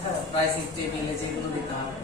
হ্যাঁ, প্রাইসিং টেবিলে যেগুলো দিতে হয়।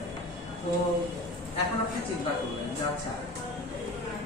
তো এখন আপনি চিন্তা করবেন যে আচ্ছা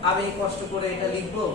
আমি কষ্ট করে এটা লিখবো,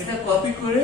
এটা কপি করে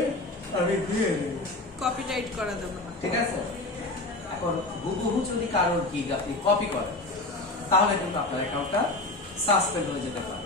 আমি দিয়ে দেবো, কপিরাইট করা যাবে না। ঠিক আছে? এখন হুবহু যদি কারোর গিগ আপনি কপি করেন, তাহলে কিন্তু আপনার অ্যাকাউন্টটা সাসপেন্ড হয়ে যেতে পারে।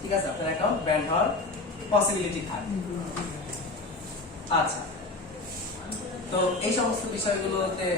ঠিক আছে, আপনার অ্যাকাউন্ট ব্যান হওয়ার পসিবিলিটি থাকে। আচ্ছা, তো এই সমস্ত বিষয়গুলোতে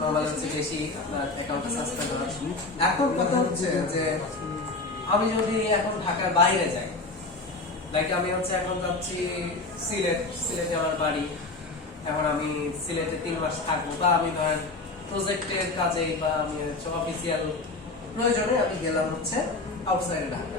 নরমাল হচ্ছে বেশি আপনার অ্যাকাউন্টটা সাসপেন্ড হয়। এখন কথা হচ্ছে যে আমি যদি এখন ঢাকার বাইরে যাই, লাইক আমি হচ্ছে এখন যাচ্ছি সিলেটে আমার বাড়ি, এখন আমি সিলেটে 3 মাস থাকবো, বা আমি ধরেন প্রজেক্টের কাজে বা আমি হচ্ছে অফিসিয়াল প্রয়োজনে আমি গেলাম হচ্ছে আউটসাইডে ঢাকা।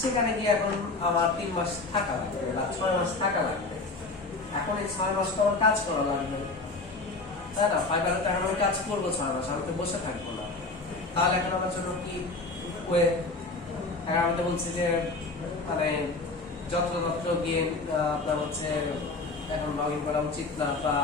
সেখানে গিয়ে এখন আমার 3 মাস থাকা লাগবে বা 6 মাস থাকা লাগবে। এখন এই 6 মাস তো আমার কাজ করা লাগবে, তাই না? ফাইবারে তো আমি কাজ করবো 6 মাস, আমি তো বসে থাকবো না। তাহলে এখন আমার জন্য কি ওয়ে, এখন আমি তো বলছি যে মানে যত্রতত্র গিয়ে আপনার হচ্ছে এখন লগ ইন করা উচিত না, বা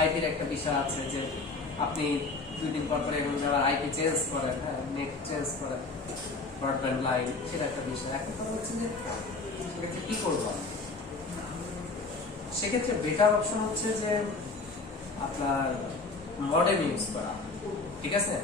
আইপির একটা বিষয় আছে যে আপনি 2 দিন পর পর এখন যারা আইপি চেঞ্জ করেন, হ্যাঁ, নেট চেঞ্জ করেন, ব্রডব্যান্ড লাইন, সেটা একটা বিষয়। এখন তো হচ্ছে যে সেক্ষেত্রে কি করবো? সেক্ষেত্রে বেটার অপশন হচ্ছে যে আপনার মডেম ইউজ করা। ঠিক আছে,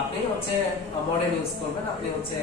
আপনি হচ্ছে মডেম ইউজ করবেন, আপনি হচ্ছে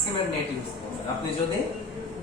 সিমের নেট ইউজ করবেন। আপনি যদি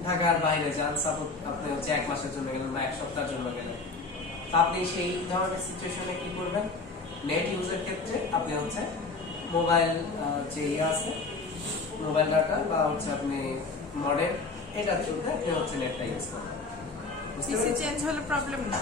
ঢাকার বাইরে যান, সাপোজ আপনি হচ্ছে 1 মাসের জন্য গেলেন বা 1 সপ্তাহের জন্য গেলেন, তা আপনি সেই ধরনের সিচুয়েশনে কি করবেন? নেট ইউজের ক্ষেত্রে আপনি হচ্ছে মোবাইল যে আছে মোবাইল ডাটা বা হচ্ছে আপনি মডেম, এটা থ্রুতে আপনি হচ্ছে নেটটা ইউজ করবেন। পিসি চেঞ্জ হলে প্রবলেম না?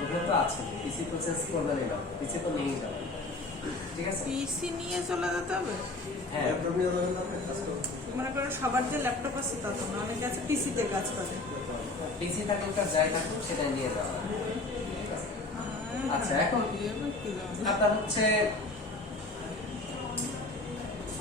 ওটা তো আছে, পিসি তো চেঞ্জ করবেনই না, পিসি তো নিয়েই যাবেন। ঠিক আছে, পিসি নিয়ে চলে যেতে হবে? হ্যাঁ, ল্যাপটপ নিয়ে যাবেন না, কাজ করুন। মনে করেন সবার যে ল্যাপটপ আছে তা তো না, অনেকে আছে পিসিতে কাজ করে। পিসি থাকুক আর যাই থাকুক সেটা নিয়ে যাওয়া। আচ্ছা, এখন আপনার হচ্ছে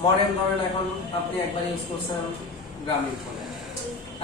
মডেল ধরেন এখন আপনি একবার ইউজ করছেন গ্রামীণ ফোনে,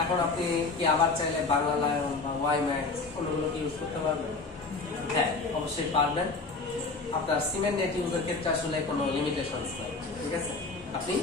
এখন আপনি কি আবার চাইলে বাংলা লায়ন বা ওয়াই ম্যাক্স কোনগুলো কি ইউজ করতে পারবেন? হ্যাঁ, অবশ্যই পারবেন। আপনার সিমের নেট ইউজের ক্ষেত্রে আসলে কোনো লিমিটেশনস নাই। ঠিক আছে, আপনি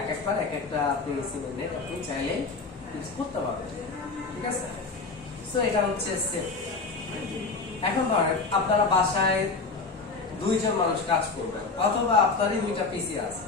একবার এক একটা আপনি সিমের নেট আপনি চাইলেই ইউজ করতে পারবেন। ঠিক আছে, সো এটা হচ্ছে সেফ। এখন ধরেন আপনারা বাসায় দুইজন মানুষ কাজ করবেন, অথবা আপনারই দুইটা পিসি আছে,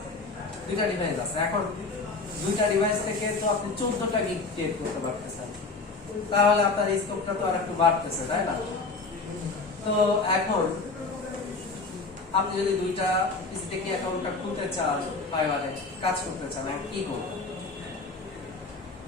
দুইটা ডিভাইস আছে। এখন দুইটা ডিভাইস থেকে তো আপনি 14টা গিগ ক্রিয়েট করতে পারতেছেন, তাহলে আপনার স্কোপটা তো আর একটু বাড়তেছে, তাই না? তো এখন আপনি যদি দুইটা পিসি থেকে অ্যাকাউন্টটা খুলতে চান, ফাইবারে কাজ করতে চান, কি করবেন?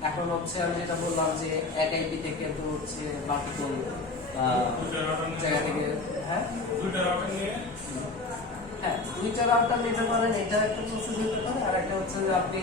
এখন হচ্ছে আমি যেটা বললাম যে এক আইপি থেকে তো হচ্ছে ভার্টিক্যাল জায়গা থেকে, হ্যাঁ হ্যাঁ দুইটা রাউটার নিতে পারেন, এটা একটা প্রসেস হতে পারে। আর একটা হচ্ছে যে আপনি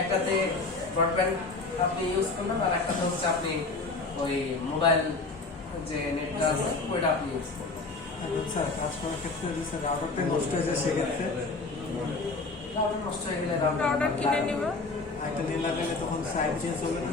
একটাতে ব্রডব্যান্ড আপনি ইউজ করলেন, আর একটাতে হচ্ছে আপনি ওই মোবাইল যে নেটটা আছে ওইটা আপনি ইউজ করবেন। স্যার কাজ করার ক্ষেত্রে যদি স্যার রাউটারটা নষ্ট হয়ে যায় সেক্ষেত্রে রাউটার নষ্ট হয়ে গেলে রাউটার কিনে নিব, একটা নিয়ে লাগালে তখন সাইড চেঞ্জ হবে না?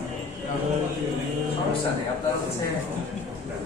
সমস্যা নেই, আপনার হচ্ছে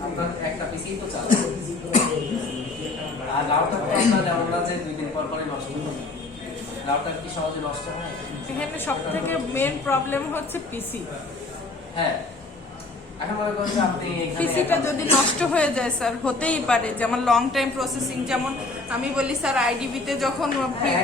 আপনার একটা পিসি তো চালাবে। আর রাউটার তো আপনার যেমন না যে 2 দিন পর পরই নষ্ট হবে, রাউটার কি সহজে নষ্ট হয়? এখানে সব থেকে মেন প্রবলেম হচ্ছে পিসি। হ্যাঁ, এখন মনে করেন যে আপনি পিসিটা যদি নষ্ট হয়ে যায় স্যার, হতেই পারে, যেমন লং টাইম প্রসেসিং, যেমন আমি বলি স্যার আইডিবিতে যখন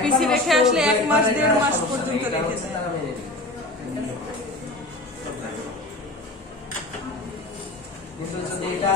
পিসি রেখে আসলে 1 মাস 1.5 মাস পর্যন্ত রেখে যায়। কিন্তু যদি এটা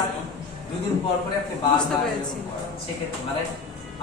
2 দিন পর পরে আপনি বুঝতে বারবার পেরেছি। সেক্ষেত্রে মানে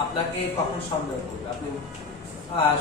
আপনাকে কখন সন্দেহ করবে, আপনি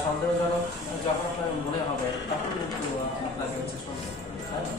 সন্দেহজনক যখন আপনার মনে হবে তখন কিন্তু আপনাকে হচ্ছে সন্দেহ করবে, তাই না?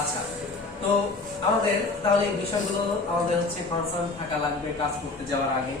আচ্ছা, তো আমাদের তাহলে এই বিষয়গুলো আমাদের হচ্ছে কনসার্ন থাকা লাগবে কাজ করতে যাওয়ার আগে।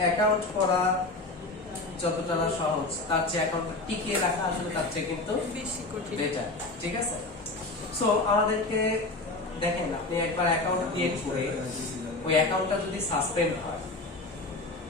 অ্যাকাউন্ট করা যতটা না সহজ, তার চেয়ে অ্যাকাউন্টটা টিকিয়ে রাখা আসলে তার চেয়ে কিন্তু বেশি কঠিন। বেটার, ঠিক আছে? সো আমাদেরকে দেখেন, আপনি একবার অ্যাকাউন্ট ক্রিয়েট করে ওই অ্যাকাউন্টটা যদি সাসপেন্ড হয়,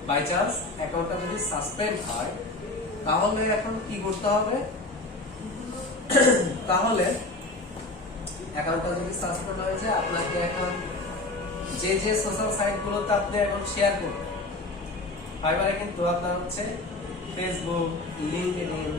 বাই চান্স অ্যাকাউন্টটা যদি সাসপেন্ড হয়, তাহলে এখন কি করতে হবে? তাহলে অ্যাকাউন্টটা যদি সাসপেন্ড হয়ে যায়, আপনাকে এখন যে যে সোশ্যাল সাইটগুলোতে আপনি এখন শেয়ার করবেন, ফাইবারে কিন্তু আপনার হচ্ছে ফেসবুক, লিঙ্কডইন,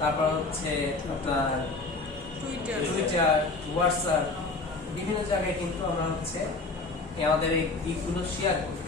তারপর হচ্ছে আপনার টুইটার, হোয়াটসঅ্যাপ, বিভিন্ন জায়গায় কিন্তু আমরা হচ্ছে আমাদের এই গিগগুলো শেয়ার করি।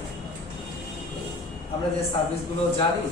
আমরা যে সার্ভিসগুলো জানি,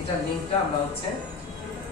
এটার লিঙ্কটা আমরা হচ্ছে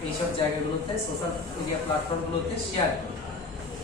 এইসব জায়গাগুলোতে, সোশ্যাল মিডিয়া প্ল্যাটফর্মগুলোতে শেয়ার করি।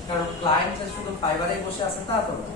কারণ ক্লায়েন্ট যে শুধু ফাইবারে বসে আছে তা তো না,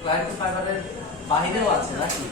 ক্লায়েন্ট ফাইবারের বাইরেও আছে নাকি।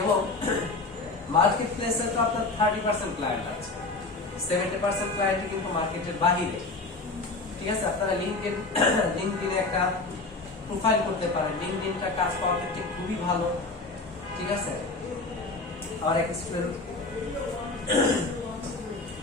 এবং মার্কেট প্লেসে তো আপনার 30% ক্লায়েন্ট আছে, 70% ক্লায়েন্ট কিন্তু মার্কেটের বাইরে, ঠিক আছে? আপনারা লিঙ্কডইনে একটা প্রোফাইল করতে পারেন, লিঙ্কডইনটা কাজ পাওয়ার ক্ষেত্রে খুবই ভালো, ঠিক আছে? আমার এক স্টুডেন্ট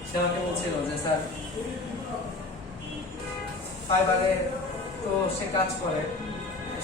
সে আমাকে বলছিল যে স্যার ফাইবারে তো সে কাজ করে,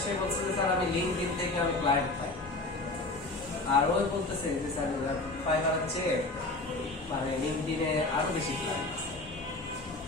সে বলছে যে স্যার আমি লিঙ্কডইন থেকে আমি ক্লায়েন্ট পাই, আর ওই বলতেছে যে স্যার ফাইবারের চেয়ে মানে লিঙ্কডইনে আরো বেশি ক্লায়েন্ট আছে।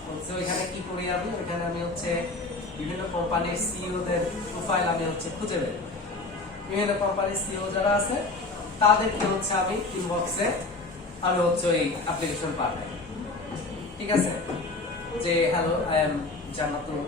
বলছে ওইখানে কি করি আমি, ওইখানে আমি হচ্ছে বিভিন্ন কোম্পানির সিইওদের প্রোফাইল আমি হচ্ছে খুঁজে বের করি, বিভিন্ন কোম্পানির সিইও যারা আছে তাদেরকে হচ্ছে আমি ইনবক্সে আমি হচ্ছে ওই অ্যাপ্লিকেশন পাঠাই, ঠিক আছে? যে hello, I am Jannatul,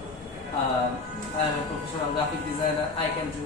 I am a professional graphic designer. I can do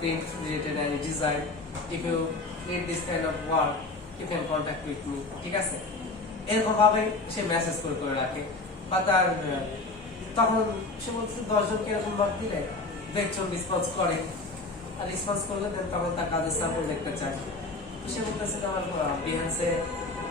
print related any design. If you need this kind of work, you can contact with me. ঠিক আছে? এরকম ভাবে সে মেসেজ করে করে রাখে, বা তার তখন সে বলছে 10 জনকে এরকম ওয়ার্ক দিলে 2 জন রেসপন্স করে, আর রেসপন্স করলে দেন তখন তার কাজের স্যাম্পল দেখতে চায়। সে বলতেছে যে আমার বিহান্সে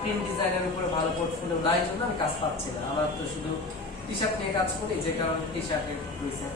প্রিন্ট ডিজাইনের উপরে ভালো পোর্টফোলিও নাই জন্য আমি কাজ পাচ্ছি না, আমার তো শুধু টি শার্ট নিয়ে কাজ করি, যে কারণে টি শার্টে হয়েছে।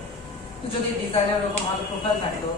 তো যদি ডিজাইনের এরকম ভালো প্রোফাইল থাকতো,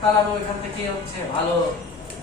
তাহলে আমি ওইখান থেকে হচ্ছে ভালো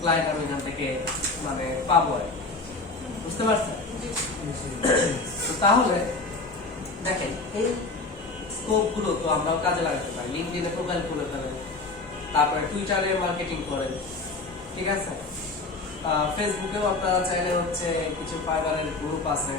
ক্লায়েন্ট আমি ওইখান থেকে মানে পাবো আর কি। বুঝতে পারছেন? তো তাহলে দেখেন এই স্কোপ গুলো তো আমরাও কাজে লাগাতে পারি। লিঙ্কডইনে প্রোফাইল খুলে ফেলেন, তারপরে টুইটারে মার্কেটিং করেন, ঠিক আছে? ফেসবুকেও আপনারা চাইলে হচ্ছে কিছু ফাইবারের গ্রুপ আছে,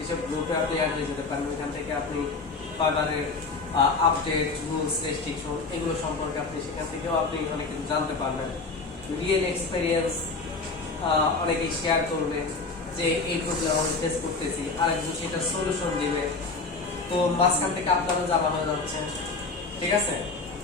এইসব গ্রুপে আপনি অ্যাড হয়ে যেতে পারেন। ওইখান থেকে আপনি ফাইবারের আপডেট, রুলস, রেস্ট্রিকশন এগুলো সম্পর্কে আপনি সেখান থেকেও আপনি অনেক কিছু জানতে পারবেন। রিয়েল এক্সপেরিয়েন্স অনেকেই শেয়ার করবে যে এই প্রবলেম আমি ফেস করতেছি, আরেকজন সেটা সলিউশন দিবে। তো মাঝখান থেকে আপনারও জানা হয়ে যাচ্ছে, ঠিক আছে?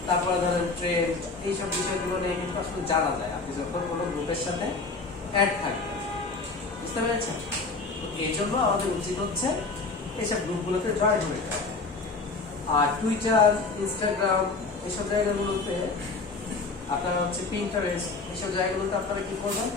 তারপরে ধরেন ট্রেন্ড, এইসব বিষয়গুলো নিয়ে কিন্তু আসলে জানা যায় আপনি যখন কোনো গ্রুপের সাথে অ্যাড থাকবেন। বুঝতে পেরেছেন? তো এই জন্য আমাদের উচিত হচ্ছে এইসব গ্রুপগুলোতে জয়েন হয়ে যাওয়া। আর টুইটার, ইনস্টাগ্রাম এইসব জায়গাগুলোতে আপনারা হচ্ছে পিন্টারেস্ট এইসব জায়গাগুলোতে আপনারা কি করবেন,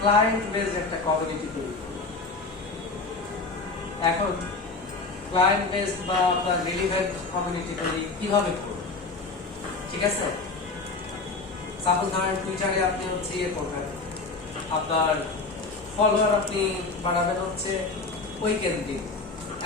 ক্লায়েন্ট বেস একটা কমিউনিটি তৈরি করবেন। এখন ক্লায়েন্ট বেস বা আপনার রিলেভেন্ট কমিউনিটি তৈরি কিভাবে করবেন, ঠিক আছে? সাপোজ ধরেন টুইটারে আপনি হচ্ছে ইয়ে করবেন, আপনার ফলোয়ার আপনি বাড়াবেন হচ্ছে ওই কেন্দ্রিক।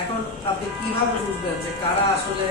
এখন আপনি কিভাবে বুঝবেন যে কারা আসলে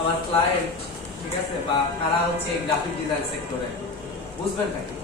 আমার ক্লায়েন্ট, ঠিক আছে, বা কারা হচ্ছে গ্রাফিক ডিজাইন সেক্টরে, বুঝবেন নাকি?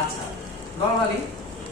আচ্ছা, নরমালি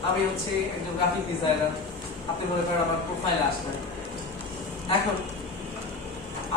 আমি হচ্ছে একজন গ্রাফিক ডিজাইনার, আপনি মনে করেন আমার প্রোফাইলে আসবেন। এখন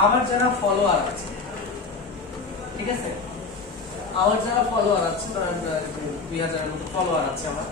আমার যারা ফলোয়ার আছে, ঠিক আছে, আমার যারা ফলোয়ার আছে, ধরেন 2000-এর মতো ফলোয়ার আছে আমার,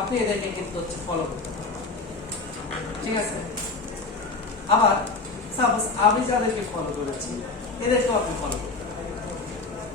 আপনি এদেরকে কিন্তু হচ্ছে ফলো করতে পারেন, ঠিক আছে? আবার সাপোজ আমি যাদেরকে ফলো করেছি এদেরকেও আপনি ফলো করতে পারেন।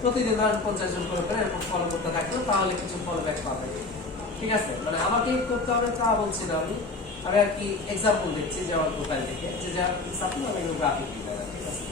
প্রতিদিন ধরেন 50 জন করে এরকম ফলো করতে থাকলে তাহলে কিছু ফলো ব্যাক পাবেন, ঠিক আছে? মানে আমাকে করতে হবে তা বলছি না আমি আর কি এক্সাম্পল দিচ্ছি যে আমার প্রোফাইল থেকে, যে যারা সাপোজ আমি গ্রাফিক ডিজাইনার, ঠিক আছে?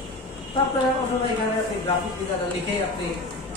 তো আপনারা অথবা এখানে আপনি গ্রাফিক ডিজাইনার লিখেই আপনি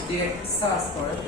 ডিরেক্ট সার্চ করেন।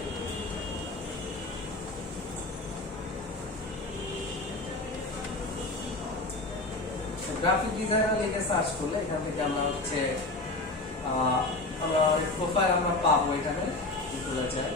গ্রাফিক ডিজাইনার লিখে সার্চ করলে এখান থেকে আমরা হচ্ছে আমরা প্রোফাইল আমরা পাবো, এখানে খোলা যায়।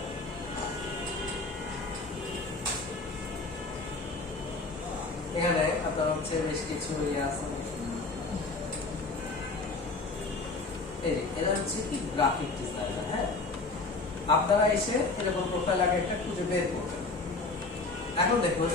এখানে আপনার হচ্ছে বেশ কিছু ইয়ে আছে, এরা হচ্ছে কি গ্রাফিক ডিজাইনার। হ্যাঁ, আপনারা এসে এরকম প্রোফাইল আগে একটা খুঁজে বের করবেন। এখন দেখুন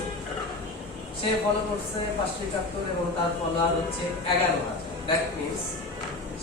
সে ফলো করছে 571 এবং তার ফলোয়ার হচ্ছে 11,000। দ্যাট মিনস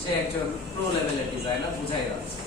সে একজন প্রো লেভেলের ডিজাইনার, বুঝাই যাচ্ছে।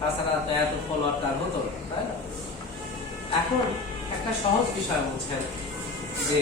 তাছাড়া তো এত ফলোয়ার তার হতো না, তাই না? এখন একটা সহজ বিষয় বুঝছেন যে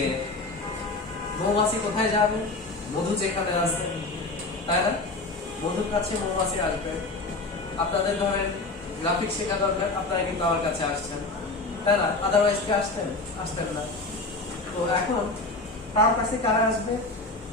মৌমাছি কোথায় যাবে, মধু যেখানে আছে, তাই না? মধুর কাছে মৌমাছি আসবে। আপনাদের ধরেন গ্রাফিক শেখা দরকার, আপনারা কিন্তু আমার কাছে আসছেন, তাই না? আদারওয়াইজ কি আসতেন না। তো এখন তার কাছে কারা আসবে,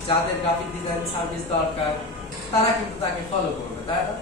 যাদের গ্রাফিক ডিজাইন সার্ভিস দরকার তারা কিন্তু তাকে ফলো করবে, তাই না?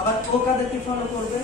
আবার ও কাদেরকে ফলো করবে,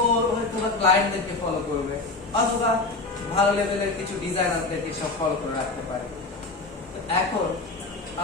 ও হয়তো বা ক্লায়েন্টদেরকে ফলো করবে, অথবা ভালো লেভেলের কিছু ডিজাইনারদেরকে সব ফলো করে রাখতে পারে। এখন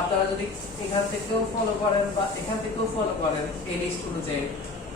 আপনারা যদি এখান থেকেও ফলো করেন বা এখান থেকেও ফলো করেন এই লিস্ট অনুযায়ী,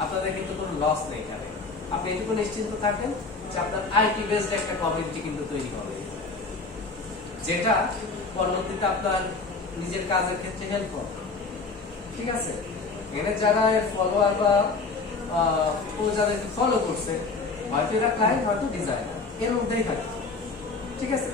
আপনাদের কিন্তু কোনো লস নেই এখানে। আপনি এটুকু নিশ্চিন্ত থাকেন যে আপনার আইটি বেসড একটা কমিউনিটি কিন্তু তৈরি হবে, যেটা পরবর্তীতে আপনার নিজের কাজের ক্ষেত্রে হেল্প হবে, ঠিক আছে? এখানে যারা ফলোয়ার বা ও যাদেরকে ফলো করছে, হয়তো এরা ক্লায়েন্ট, হয়তো ডিজাইনার, এর মধ্যেই থাকে, ঠিক আছে?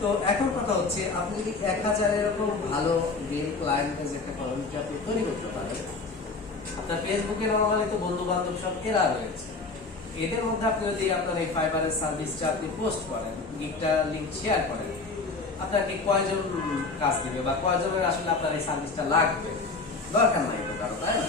তো এখন কথা হচ্ছে আপনি যদি 1000 এরকম ভালো রিয়েল ক্লায়েন্ট বেস একটা কমিউনিটি আপনি তৈরি করতে পারেন, আপনার ফেসবুকে নরমালি তো বন্ধু বান্ধব সব এরা রয়েছে, এদের মধ্যে আপনি যদি আপনার এই ফাইবারের সার্ভিসটা আপনি পোস্ট করেন, গিগটা লিংক শেয়ার করেন, আপনাকে কয়জন কাজ দিবে বা কয়জনের আসলে আপনার এই সার্ভিসটা লাগবে, দরকার নাই তো কারো, তাই না?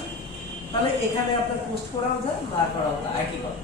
তাহলে এখানে আপনার পোস্ট করাও যায়, না করাও যায়, একই কথা।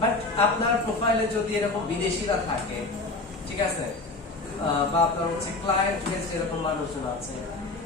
বাট আপনার প্রোফাইলে যদি এরকম বিদেশিরা থাকে, ঠিক আছে, বা আপনার হচ্ছে ক্লায়েন্ট বেসড এরকম মানুষজন আছে,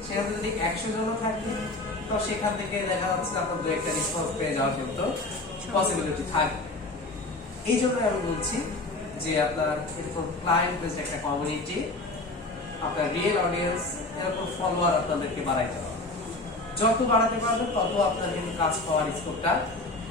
সেখানে যদি 100 জনও থাকে, তো সেখান থেকে দেখা যাচ্ছে আপনার দু একটা রেসপন্স পেয়ে যাওয়ার কিন্তু পসিবিলিটি থাকবে। এই জন্য আমি বলছি যে আপনার এরকম ক্লায়েন্ট বেসড একটা কমিউনিটি, আপনার রিয়েল অডিয়েন্স, এরকম ফলোয়ার আপনাদেরকে বাড়াইতে হবে। যত বাড়াতে পারবেন তত আপনার কিন্তু কাজ পাওয়ার স্কোপটা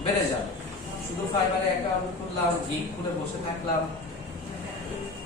বেড়ে যাবে। শুধু ফাইবারে অ্যাকাউন্ট খুললাম, গিগ খুলে বসে থাকলাম,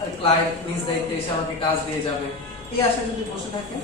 আর ক্লায়েন্ট নিজ দায়িত্বে এসে আমাকে কাজ দিয়ে যাবে, এই আশা যদি বসে থাকেন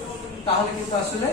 তাহলে কিন্তু আসলে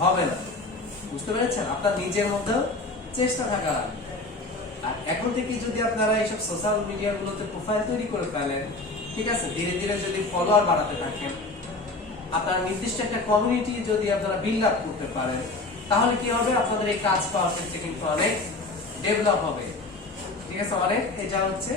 হবে না। বুঝতে পেরেছেন? আপনার নিজের মধ্যেও চেষ্টা থাকা লাগবে। আর এখন থেকে যদি আপনারা এইসব সোশ্যাল মিডিয়া গুলোতে প্রোফাইল তৈরি করে ফেলেন, ঠিক আছে, ধীরে ধীরে যদি ফলোয়ার বাড়াতে থাকেন, আপনার নির্দিষ্ট একটা কমিউনিটি যদি আপনারা বিল্ড আপ করতে পারেন, তাহলে কি হবে, আপনাদের এই কাজ পাওয়ার ক্ষেত্রে কিন্তু অনেক ডেভেলপ হবে, ঠিক আছে, অনেক এটা হচ্ছে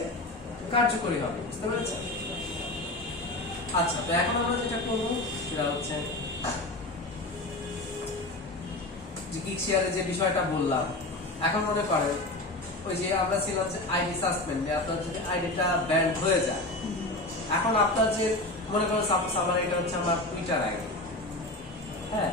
কার্যকরী হবে। বুঝতে পেরেছেন? আচ্ছা, তো এখন আমরা যেটা করবো সেটা হচ্ছে যে গিগ শেয়ারে যে বিষয়টা বললাম, এখন মনে করেন ওই যে আমরা ছিলাম যে আইডি সাসপেন্ড, আপনার যদি আইডিটা ব্যান্ড হয়ে যায়, এখন আপনার যে মনে করেন সাপোজ আমার এটা হচ্ছে আমার টুইটার আইডি, হ্যাঁ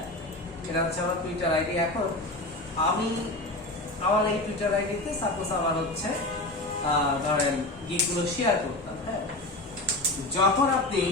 এটা হচ্ছে আমার টুইটার আইডি। এখন আমি আমার এই টুইটার আইডিতে সাপোজ আমার হচ্ছে ধরেন গিগগুলো শেয়ার করতাম, হ্যাঁ যখন আপনি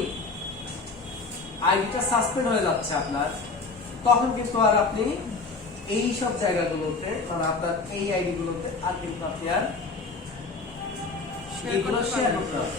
আইডিটা সাসপেন্ড হয়ে যাচ্ছে আপনার, তখন কিন্তু আর আপনি এই সব জায়গাগুলোতে মানে আপনার এই আইডি গুলোতে আর কিন্তু আপনি আর এগুলো শেয়ার করতে হবে।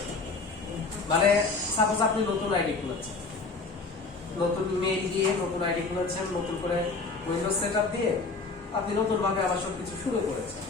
মানে সাপোজ আপনি নতুন আইডি খুলেছেন, নতুন মেইল দিয়ে নতুন আইডি খুলেছেন, নতুন করে উইন্ডোজ সেটআপ দিয়ে আপনি নতুন ভাবে আবার সবকিছু শুরু করেছেন,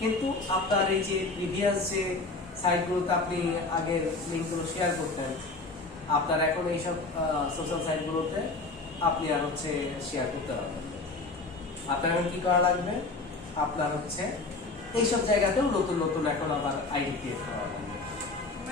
কিন্তু আপনার এই যে প্রিভিয়াস যে সাইটগুলোতে আপনি আগের লিঙ্কগুলো শেয়ার করতেন, আপনার এখন এইসব সোশ্যাল সাইটগুলোতে আপনি আর হচ্ছে শেয়ার করতে পারবেন। আপনার এখন কি করা লাগবে, আপনার হচ্ছে এইসব জায়গাতেও নতুন নতুন এখন আবার আইডি ক্রিয়েট করা লাগবে।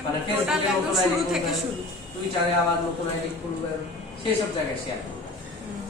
মানে ফেসবুকে নতুন আইডি খুলবেন, টুইটারে আবার নতুন আইডি খুলবেন, সেই সব জায়গায় শেয়ার করবেন।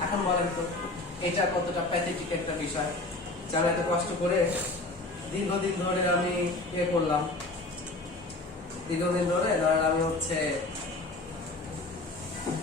এখন বলেন তো এটা কতটা প্যাথেটিক একটা বিষয়, যে আমি এত কষ্ট করে দীর্ঘদিন ধরে আমি ইয়ে করলাম, দীর্ঘদিন ধরে ধরেন আমি হচ্ছে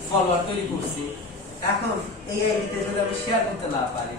ফলোয়ার তৈরি করছি, এখন এই আইডিতে যদি আমি শেয়ার করতে না পারি,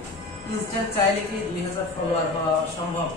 ইনস্ট্যান্ট চাইলে কি 2000 ফলোয়ার হওয়া সম্ভব?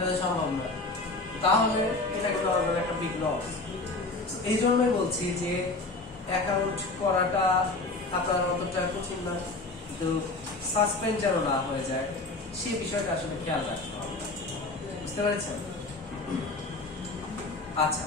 এটা সম্ভব না। তাহলে এটা কিন্তু আমাদের একটা বিগ লস। এই জন্যই বলছি যে অ্যাকাউন্ট করাটা আপনার অতটা কঠিন না, কিন্তু সাসপেন্ড যেন না হয়ে যায় সেই বিষয়টা আসলে খেয়াল রাখতে হবে। বুঝতে পেরেছেন? আচ্ছা,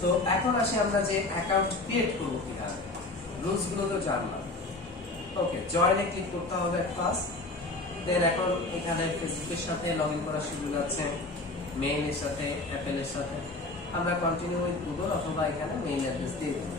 তো এখন আসি আমরা যে অ্যাকাউন্ট ক্রিয়েট করবো কিভাবে, রুলস গুলো তো জানলাম। ওকে, জয়েনে ক্লিক করতে হবে ফার্স্ট, দেন এখন এখানে ফেসবুকের সাথে লগইন করার সুযোগ আছে, মেইলের সাথে, অ্যাপেলের সাথে। আমরা কন্টিনিউ উইথ গুগল অথবা এখানে মেইল অ্যাড্রেস দিয়ে দিই।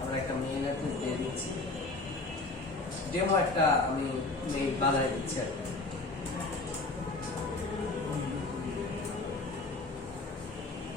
আমরা একটা মেইল অ্যাড্রেস দিয়ে দিচ্ছি, ডেমো একটা আমি মেইল বানাই দিচ্ছি আর কি।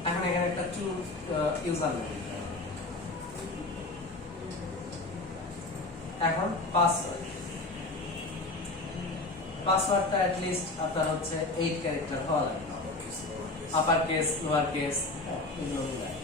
এখন এখানে একটা টু ইউজার নেম, এখন পাসওয়ার্ডটা অ্যাট লিস্ট আপনার হচ্ছে 8 ক্যারেক্টার হওয়া লাগবে, আপার কেস লোয়ার কেস এগুলো মিলাই।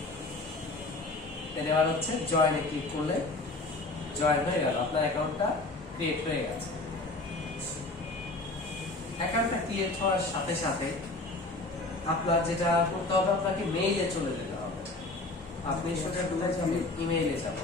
এবার হচ্ছে জয়েনে ক্লিক করলে জয়েন হয়ে গেল, আপনার অ্যাকাউন্টটা ক্রিয়েট হয়ে গেছে। অ্যাকাউন্টটা ক্রিয়েট হওয়ার সাথে সাথে আপনার যেটা করতে হবে, আপনাকে মেইলে চলে যেতে হবে। আপনি সোজা বলেছেন আমি ইমেইলে যাব,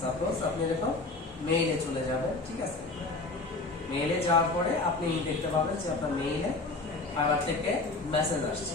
সাপোজ আপনি দেখো মেইলে চলে যাবেন, ঠিক আছে? মেইলে যাওয়ার পরে আপনি দেখতে পাবেন যে আপনার মেইলে ফাইবার থেকে মেসেজ আসছে,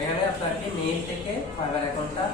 এখানে আপনাকে মেইল থেকে ফাইবার অ্যাকাউন্টটা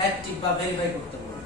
অ্যাক্টিভ বা ভেরিফাই করতে বলবে,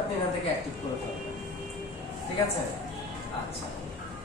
আপনি এখান থেকে অ্যাক্টিভ করে ফেলবেন, ঠিক আছে? আচ্ছা,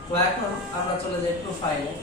তো এখন আমরা চলে যাই প্রোফাইলে।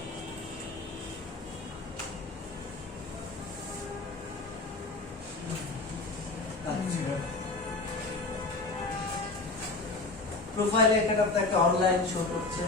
প্রোফাইলে এখানে আপনাকে অনলাইন শো করছে,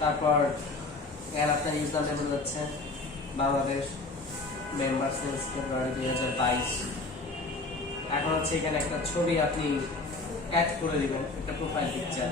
তারপর এখানে আপনার ইউজার নেম যাচ্ছে বাংলাদেশ, মেম্বার সেলস ফেব্রুয়ারি 2022। এখন হচ্ছে এখানে একটা ছবি আপনি অ্যাড করে দিবেন, একটা প্রোফাইল পিকচার,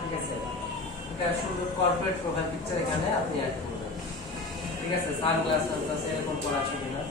ঠিক আছে? এটা সুন্দর কর্পোরেট প্রোফাইল পিকচার এখানে আপনি অ্যাড করবেন, ঠিক আছে? সানগ্লাস এরকম করা ছবি না,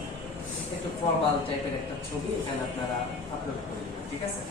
একটু ফর্মাল টাইপের একটা ছবি এখানে আপনারা আপলোড করে দিবেন, ঠিক আছে?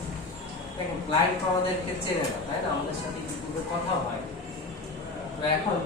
দেখুন ক্লায়েন্ট আমাদেরকে চেনে না, তাই না? আমাদের সাথে ইউটিউবে কথা হয়, তো এখন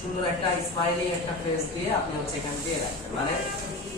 সুন্দর একটা স্মাইলি একটা ফেস দিয়ে আপনি হচ্ছে এখানে দিয়ে রাখবেন, মানে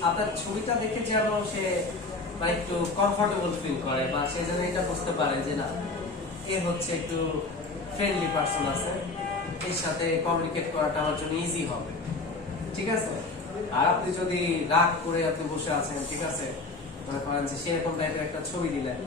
আপনার ছবিটা দেখে যেন সে মানে একটু কমফোর্টেবল ফিল করে, বা সে যেন এটা বুঝতে পারে যে না এ হচ্ছে একটু ফ্রেন্ডলি পারসন আছে, এর সাথে কমিউনিকেট করাটা আমার জন্য ইজি হবে, ঠিক আছে? আর আপনি যদি রাগ করে আপনি বসে আছেন, ঠিক আছে, মনে করেন যে সেরকম টাইপের একটা ছবি দিলেন,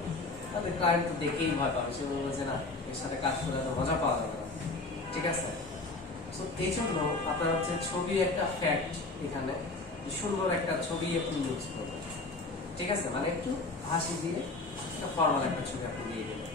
তাহলে ক্লায়েন্ট তো দেখেই ভয় পাবে, সে বলবে যে না এর সাথে কাজ করে এত মজা পাওয়া যাবে না, ঠিক আছে? তো এই জন্য আপনার হচ্ছে ছবি একটা ফ্যাক্ট, এখানে সুন্দর একটা ছবি আপনি ইউজ করবেন, ঠিক আছে? মানে একটু হাসি দিয়ে একটা ফর্মাল একটা ছবি আপনি দিয়ে দেবেন।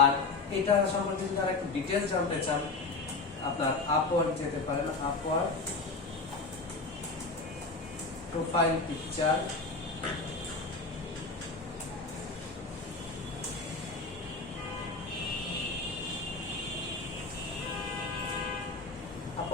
আর এটা সম্পর্কে যদি আর একটু ডিটেলস জানতে চান, আপনার আপওয়ার্ড যেতে পারেন, upward profile picture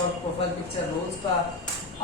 for profile picture rules বা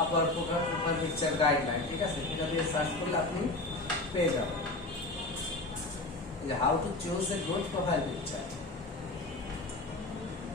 আপার প্রোফাইল পিকচার গাইডলাইন, ঠিক আছে, এটা দিয়ে সার্চ করলে আপনি পেয়ে যাবেন যে how to choose a good profile picture.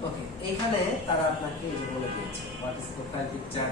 Okay, এখানে তারা আপনাকে এই যে বলে দিয়েছে what is profile picture,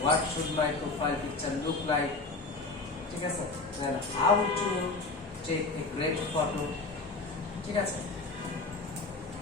what should my profile picture look like, ঠিক আছে, then how to take a great photo, ঠিক আছে।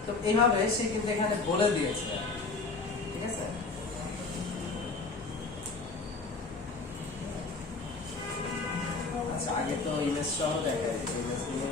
তো এইভাবে সে কিন্তু এখানে বলে দিয়েছে, ঠিক আছে। আচ্ছা, আগে তো ইমেজ সহ দেখাই, ইমেজ নিয়ে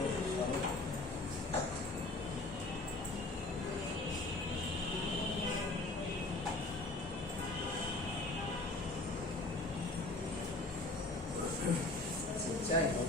যাই হোক,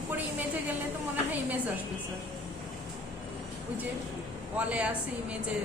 উপরে ইমেজে গেলে তো মনে হয় ইমেজ আসবে স্যার, ওই যে ওয়ালে আছে ইমেজে।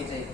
এইটাই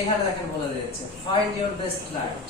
এখানে দেখেন বলে দিয়েছে find your best light,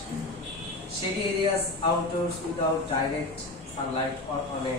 shady areas outdoors without direct sunlight or on a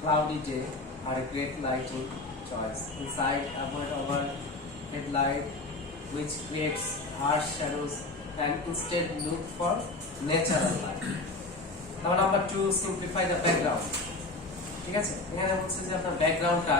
cloudy day are a great lighting choice. Inside, avoid overhead light which creates harsh shadows and instead look for natural light. Now number 2, simplify the background. ঠিক আছে, এখানে বলছে যে আপনার ব্যাকগ্রাউন্ডটা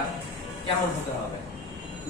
কেমন হতে হবে।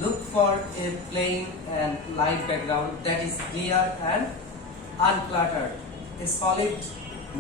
Look for a plain and light background that is clear and uncluttered. A solid,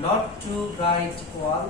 not too bright wall,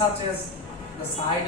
such as the side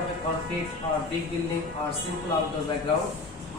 of a concrete or big building or simple outdoor background,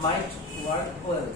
might work well.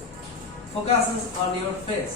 Focuses on your face.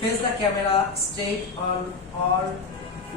Face the camera straight on or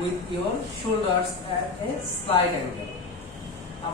with your shoulders at a slight angle.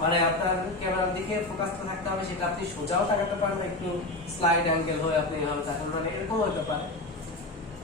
মানে আপনার ক্যামেরার দিকে ফোকাসটা থাকতে হবে, সেটা আপনি সোজাও তাকাতে পারেন, একটু স্লাইড অ্যাঙ্গেল হয়ে আপনি এভাবে তাকান, মানে এরকম হতে পারে,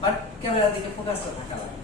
বাট ক্যামেরার দিকে ফোকাসটা থাকা লাগে।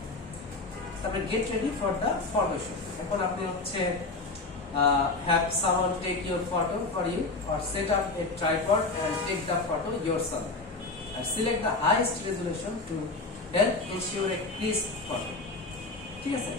তারপরে get ready for the photo shoot. এখন আপনি হচ্ছে have someone take your photo for you or set up a tripod and take the photo yourself and select the highest resolution to help ensure a crisp photo. ঠিক আছে,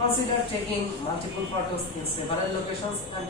consider taking multiple photos in several locations and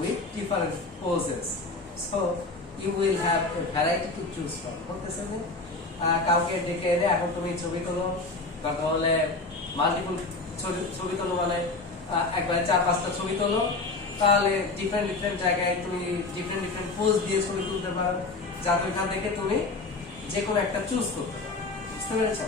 with different poses, so you will have a variety to choose from. বলতেছে যে কাউকে ডেকে এনে এখন তুমি ছবি তোলো, দরকার হলে মাল্টিপল ছবি তোলো, মানে একবারে 4-5টা ছবি তোলো, তাহলে ডিফারেন্ট জায়গায় তুমি ডিফারেন্ট পোজ দিয়ে ছবি তুলতে পারো, যাতে ওইখান থেকে তুমি যে কোনো একটা চুজ করতে পারো। বুঝতে পেরেছ?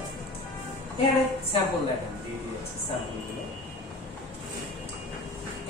এখানে স্যাম্পল দেখেন দিয়ে দিয়েছে স্যাম্পলগুলো।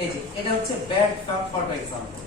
এই যে এটা হচ্ছে ব্যাড ফটো এক্সাম্পল।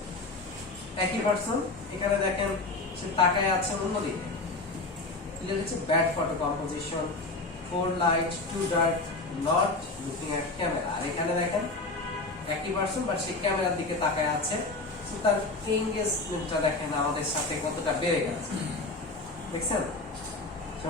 একই পারসন, এখানে দেখেন সে তাকায় আছে অন্যদিকে, এটা হচ্ছে bad photo composition, poor light, too dark, not looking at camera. আর এখানে দেখেন একই পারসন বাট সে ক্যামেরার দিকে তাকায় আছে, সো তার এনগেজমেন্টটা দেখেন আমাদের সাথে কতটা বেড়ে গেছে, দেখছেন?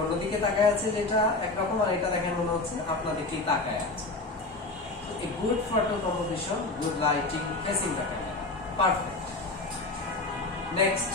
অন্যদিকে তাকায় আছে যেটা একরকম, আর এটা দেখেন মনে হচ্ছে আপনাদেরকেই তাকায় আছে। A good photo composition, good lighting, facing the camera, perfect. Next,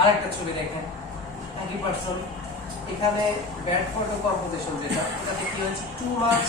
আরেকটা ছবি দেখেন, একই পারসন, এখানে ব্যাড ফটো কম্পোজিশন যেটা, এটাতে কি হচ্ছে টু মাচ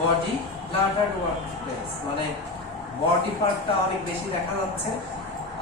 বডি ক্লাটার্ড ওয়ার্কপ্লেস, মানে বডি পার্টটা অনেক বেশি দেখা যাচ্ছে,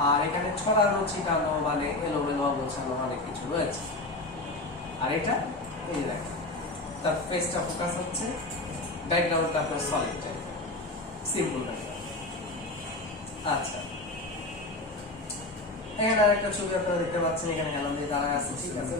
আর এখানে ছড়ানো ছিটানো, মানে এলোমেলো গোছানো অনেক কিছু রয়েছে। আর এটা এই যে দেখেন তার ফেসটা ফোকাস হচ্ছে, ব্যাকগ্রাউন্ডটা আপনার সলিড টাইপ, সিম্পল ব্যাকগ্রাউন্ড। আচ্ছা, এখানে আরেকটা ছবি আপনারা দেখতে পাচ্ছেন, এখানে হেলাম দিয়ে দাঁড়ায় আছে, ঠিক আছে।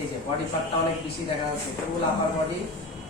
এই যে বডি পার্টটা অনেক বেশি দেখা যাচ্ছে, full upper body,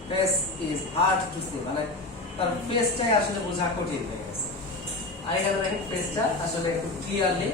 face is hard to see, মানে তার ফেসটাই আসলে বোঝা কঠিন হয়ে গেছে। আর এখানে দেখেন ফেসটা আসলে খুব ক্লিয়ারলি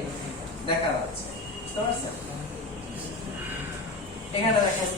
দেখা যাচ্ছে, বুঝতে পারছেন? এখানে দেখেন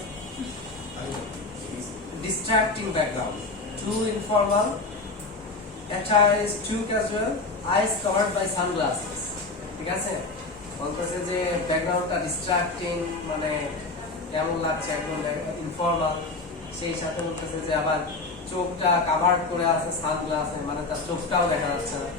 distracting background, too informal attire is too casual, eyes covered by sunglasses. ঠিক আছে, বলতেছে যে ব্যাকগ্রাউন্ডটা ডিস্ট্রাক্টিং, মানে কেমন লাগছে একদম ইনফর্মাল, সেই সাথে বলতেছে যে আবার চোখটা কাভার করে আছে সানগ্লাসে, মানে তার চোখটাও দেখা যাচ্ছে না।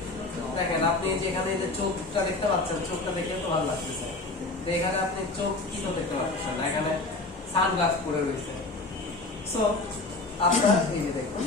দেখেন আপনি যেখানে যে চোখটা দেখতে পাচ্ছেন, চোখটা দেখে তো ভালো লাগতেছে, তো এখানে আপনি চোখ কি তো দেখতে পাচ্ছেন না, এখানে সানগ্লাস পরে রয়েছে। সো আপনারা এই যে দেখুন,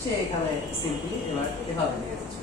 সে এখানে সিম্পলি এবার এভাবে নিয়ে যাচ্ছে,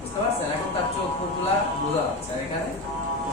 বুঝতে পারছেন? এখন তার চোখ মুখগুলা বোঝা যাচ্ছে, আর এখানে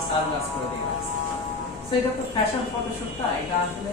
সানগ্লাস করে দিয়ে যাচ্ছে। সো এটা তো ফ্যাশন ফটোশুটটা, এটা আসলে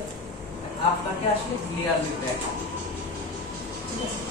আপনাকে আসলে ক্লিয়ারলি দেখা, ঠিক আছে?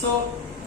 সো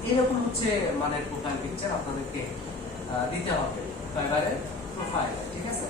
এরকম হচ্ছে মানে প্রোফাইল পিকচার আপনাদেরকে দিতে হবে ফাইবারের প্রোফাইলে, ঠিক আছে?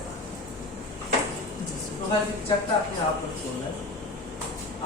প্রোফাইল পিকচারটা আপনি আপলোড করলেন,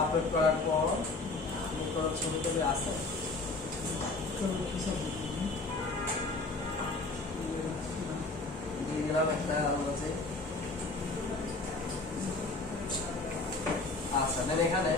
আপলোড করার পর ছবি আছে দিয়ে দিলাম একটা আছে। আচ্ছা, দেন এখানে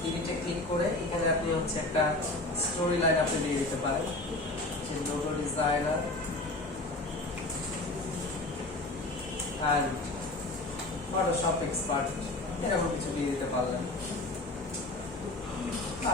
টিকিটে ক্লিক করে এখানে আপনি হচ্ছে একটা স্টোরি লাইন আপনি দিয়ে দিতে পারেন, যে logo designer and Photoshop expert, এরকম কিছু দিয়ে দিতে পারলেন।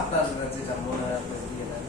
আপনার যেটা মনে হয় আপনি দিয়ে দেন,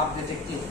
আপডেটে ক্লিক।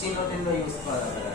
চিহ্ন টিহ্ন ইউজ করা যাবে না।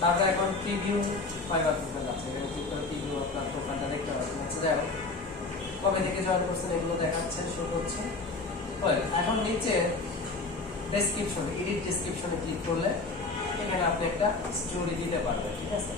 তারপরে এখন প্রিভিউ ফাইবার প্রোফাইল আছে, এখানে ক্লিক করে প্রিভিউ আপনার প্রোফাইলটা দেখতে পাচ্ছেন। আচ্ছা, যাই হোক, কবে থেকে জয়েন করছেন এগুলো দেখাচ্ছে, শো করছে। এখন নিচে ডেসক্রিপশন, এডিট ডেসক্রিপশনে ক্লিক করলে এখানে আপনি একটা স্টোরি দিতে পারবেন, ঠিক আছে?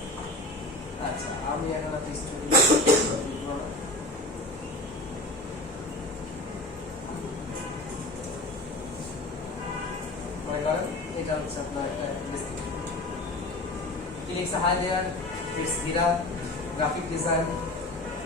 আচ্ছা, আমি এখন একটা স্টোরি লিখব না, মনে করেন এটা হচ্ছে আপনার একটা description. He likes a hi there, it's Hira, graphic design,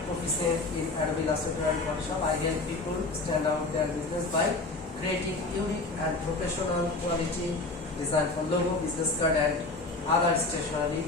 proficient in Adobe Illustrator and Photoshop. I help people stand out their business by creating unique and professional quality design for logo, business card and other stationery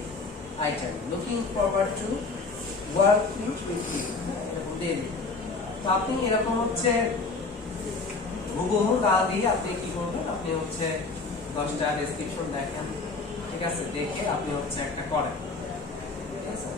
items. Looking forward to working with you. তো আপনি এরকম হচ্ছে হুবহু না দিয়ে আপনি কি করবেন, আপনি হচ্ছে 10টা ডেসক্রিপশন দেখেন, ঠিক আছে? দেখে আপনি হচ্ছে একটা করেন, ঠিক আছে?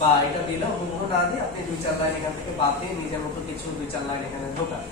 বা এটা দিলেও হুবহু না দিয়ে আপনি 2-4 লাইন এখান থেকে বাদ দিয়ে নিজের মতো কিছু 2-4 লাইন এখানে ঢোকান,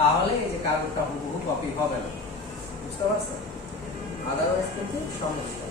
তাহলে এই যে কাগজটা হুবহু কপি হবে না, বুঝতে পারছেন? আদারওয়াইজ কিন্তু সমস্যা।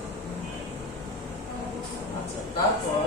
আচ্ছা, তারপর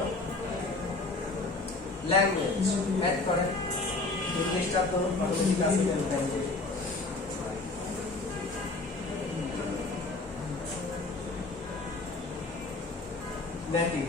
ল্যাঙ্গুয়েজ অ্যাড করেন, ইংলিশটা তো অটোমেটিক আছে, নেটিভ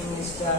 ইংলিশটা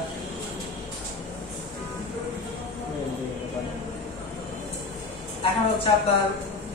এখন হচ্ছে আপনার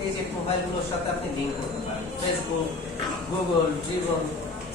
এই যে প্রোফাইলগুলোর সাথে আপনি লিংক করতে পারেন, ফেসবুক, গুগল, জীবন,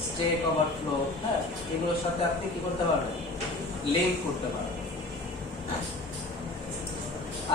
স্টেক ওভারফ্লো, হ্যাঁ, এগুলোর সাথে আপনি কি করতে পারবেন, লিংক করতে পারবেন।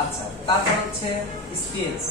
আচ্ছা, তারপর হচ্ছে স্কিলস।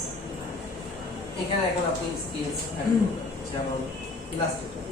এখানে এখন আপনি স্কিলস অ্যাড করবেন, যেমন ইলাস্ট্রেটর,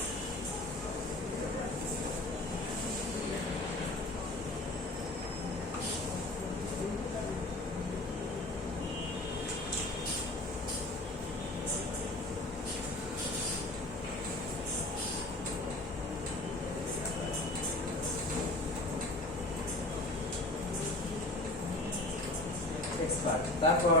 এক্সপার্ট, তারপর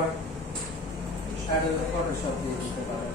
অ্যাডোবে ফটোশপ দিয়ে দিতে পারেন।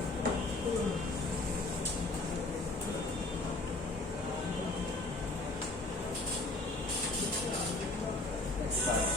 এক্সপার্ট,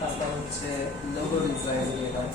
তারপর হচ্ছে লোগো ডিজাইন দিয়ে দাও।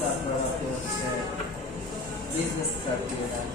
তারপর আপনি হচ্ছে বিজনেস কার্ড দিয়ে দেন।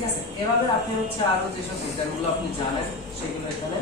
ঠিক আছে, এভাবে আপনি হচ্ছে আরো যেসব ডিজাইনগুলো আপনি জানেন সেগুলো এখানে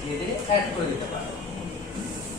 দিয়ে দিয়ে অ্যাড করে দিতে পারেন।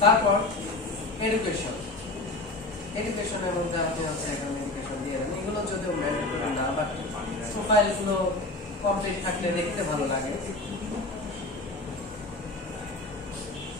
তারপর এডুকেশনের মধ্যে আপনি হচ্ছে এখানে এডুকেশন দিয়ে দেন। এগুলো যদিও ম্যান্ডেটরি না, বাট প্রোফাইলগুলো কমপ্লিট থাকলে দেখতে ভালো লাগে।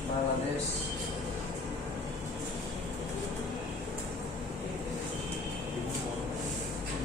বাংলাদেশ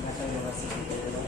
ঢাকা ইউনিভার্সিটি দিয়ে দিলাম।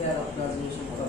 Year of graduation for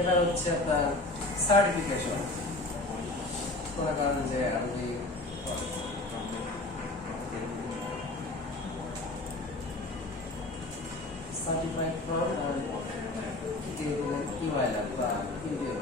এবার হচ্ছে আপনার সার্টিফিকেশন। কোনো কারণে যে আমি সার্টিফাইড ফ্রম ইওয়াইএল বা ইউডিএল,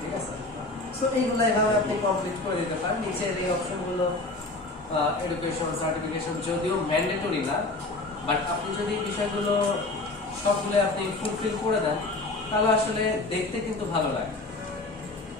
ঠিক আছে। সো এইগুলো এভাবে আপনি কমপ্লিট করে দিতে পারেন। নিচের এই অপশনগুলো এডুকেশন সার্টিফিকেশন যদিও ম্যান্ডেটরি না, বাট আপনি যদি এই বিষয়গুলো সবগুলো আপনি ফুলফিল করে দেন তাহলে আসলে দেখতে কিন্তু ভালো লাগে,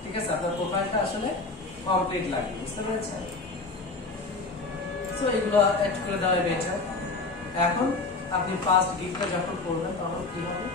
ঠিক আছে, আপনার প্রোফাইলটা আসলে কমপ্লিট লাগে, বুঝতে পেরেছেন? সো এগুলো অ্যাড করে দেওয়া বেটার। এখন আপনি ফার্স্ট গিগটা যখন করবেন তখন কি হবে,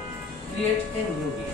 ক্রিয়েট এ নিউ গিগ।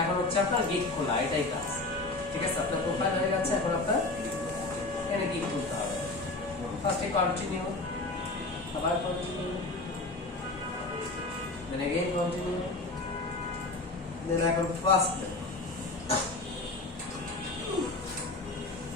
এখন হচ্ছে আপনার গিগ খোলা, এটাই কাজ, ঠিক আছে। আপনার প্রোফাইল হয়ে গেছে, এখন আপনার এখানে গিগ খুলতে হবে। ফার্স্টে কন্টিনিউ, আবার কন্টিনিউ, দেন अगेन কন্টিনিউ, দেন এখন ফার্স্ট নেম,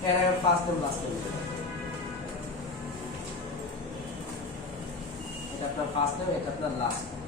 এখানে ফার্স্ট নেম লাস্ট নেম, এটা আপনার ফার্স্ট নেম, এটা আপনার লাস্ট নেম।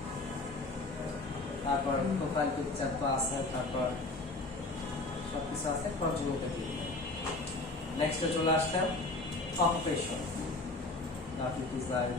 তারপর প্রোফাইল পিকচার তো আছে, তারপর সবকিছু আছে, কন্টিনিউতে ক্লিক করুন। নেক্সটে চলে আসলাম অকুপেশন, গ্রাফিক ডিজাইন,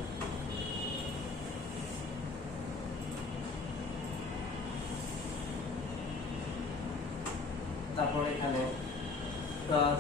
তারপর এখানে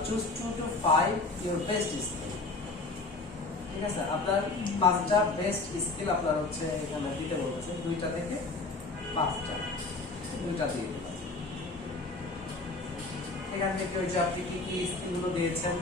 choose 2 to 5 your best skill, ঠিক আছে। আপনার 5টা বেস্ট স্কিল আপনার হচ্ছে এখানে দিতে বলতেছে, 2টা থেকে 5টা, 2টা দিয়ে দিবেন। এখান থেকে ওই যে আপনি কি কি স্কিলগুলো দিয়েছেন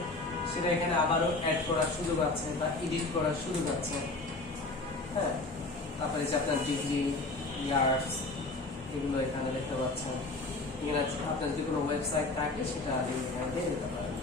সেটা এখানে আবারও অ্যাড করার সুযোগ আছে বা এডিট করার সুযোগ আছে, হ্যাঁ। তারপরে যে আপনার ডিগ্রি, ইয়ার্স, এগুলো এখানে দেখতে পাচ্ছেন। এখানে আপনার যদি কোনো ওয়েবসাইট থাকে সেটা এখানে দিয়ে দিতে পারেন।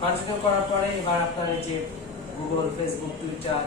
কন্টিনিউ করার পরে এবার আপনার এই যে গুগল, ফেসবুক, টুইটার,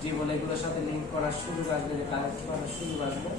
জিমেল এগুলোর সাথে লিংক করার সুযোগ আসবে, কানেক্ট করার সুযোগ আসবে।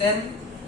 দেন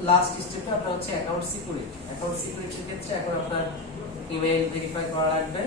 লাস্ট স্টেপটা আপনার হচ্ছে অ্যাকাউন্ট সিকিউরিটি। অ্যাকাউন্ট সিকিউরিটির ক্ষেত্রে এখন আপনার ইমেইল ভেরিফাই করা লাগবে,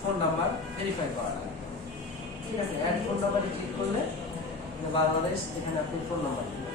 ফোন নাম্বার ভেরিফাই করা লাগবে, ঠিক আছে। অ্যাড ফোন নাম্বারে ক্লিক করলে বাংলাদেশ, এখানে আপনি ফোন নাম্বার দিবেন।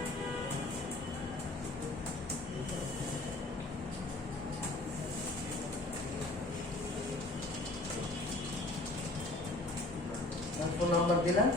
ফোন নাম্বার দিলাম,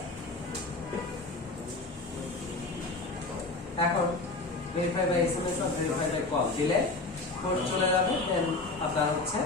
এখন ভেরিফাই বাই এসএমএস বা ভেরিফাই বাই কল দিলে কোড চলে যাবে। দেন আপনার হচ্ছে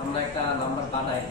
আমরা একটা নাম্বার বানাই,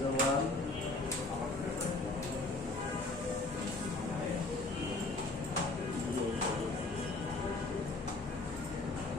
01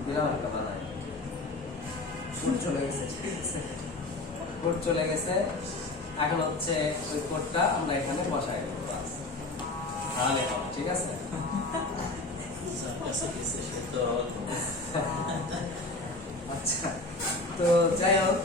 দিলাম, একটা বানাই, কোড চলে গেছে, ঠিক আছে। কোড চলে গেছে, এখন হচ্ছে ওই কোডটা আমরা এখানে বসাই দেব, বাস তাহলে হবে, ঠিক আছে। আচ্ছা, তো যাই হোক,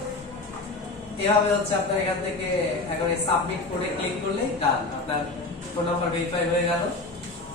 এভাবে হচ্ছে আপনার এখান থেকে এখন এই সাবমিট করে ক্লিক করলেই ডান, আপনার ফোন নাম্বার ভেরিফাই হয়ে গেল।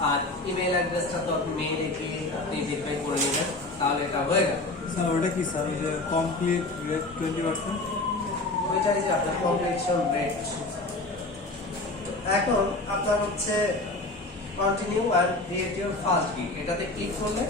আর ইমেল অ্যাড্রেসটা তো আপনি মেইলে গিয়ে আপনি ভেরিফাই করে নেবেন, তাহলে এটা হয়ে গেল। স্যার ওটা কি স্যার, ওই যে কমপ্লিট রেট 20%? ওইটাই যে আপনার কমপ্লিশন রেট। এখন আপনার হচ্ছে কন্টিনিউ আর ক্রিয়েট ইওর ফার্স্ট গিগ, এটাতে ক্লিক করলে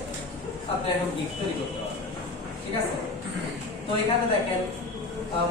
আপনি এখন গিগ তৈরি করতে পারবেন। ঠিক আছে? তো এখানে দেখেন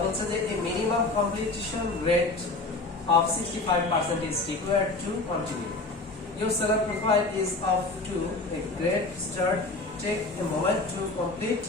বলছে যে a minimum completion rate of 65% is required to continue. Your seller profile is off to a great start. Take a moment to complete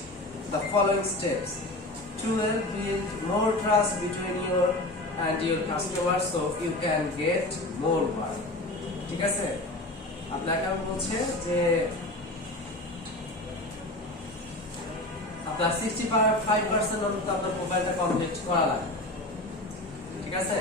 the following steps to help build more trust between you and your customer so you can get more work. ঠিক আছে? আপনাকে আমি বলছে যে আপনার 65% অন্তত আপনার প্রোফাইলটা কমপ্লিট করা লাগবে। ঠিক আছে?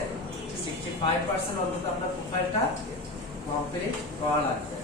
65% অন্তত আপনার প্রোফাইলটা কমপ্লিট করা লাগবে।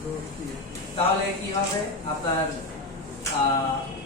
তো কি তাহলে কি হবে, আপনার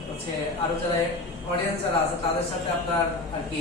হচ্ছে আরো যারা অডিয়েন্স যারা আছে তাদের সাথে আপনার আর কি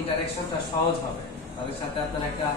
ইন্টারঅ্যাকশনটা সহজ হবে, তাদের সাথে আপনার একটা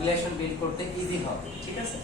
রিলেশন বিল্ড করতে ইজি হবে। ঠিক আছে?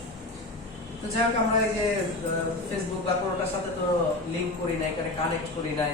তো যাই হোক, আমরা এই যে ফেসবুক বা কোনোটার সাথে তো লিংক করি নাই, এখানে কানেক্ট করি নাই,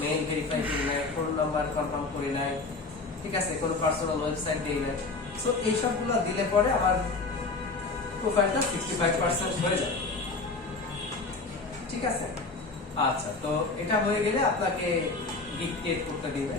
মেইল ভেরিফাই করি নাই, ফোন নাম্বার কনফার্ম করি নাই, ঠিক আছে, কোনো পার্সোনাল ওয়েবসাইট দিই নাই। সো এই সবগুলো দিলে পরে আমার প্রোফাইলটা 65% হয়ে যায়। ঠিক আছে? আচ্ছা, তো এটা হয়ে গেলে আপনাকে গিগ ক্রিয়েট করতে দিবে।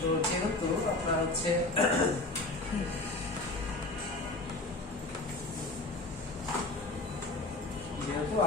তো যেহেতু আপনার হচ্ছে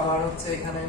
আমার হচ্ছে এখানে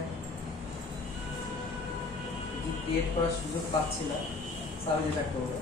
গিগ ক্রিয়েট করার সুযোগ পাচ্ছি না, so আমি যেটা করবো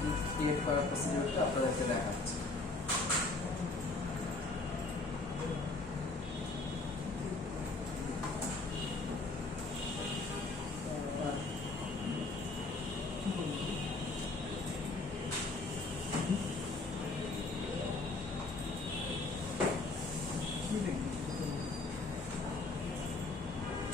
গিগ ক্রিয়েট করার প্রসিডিউরটা আপনাদেরকে দেখাচ্ছি।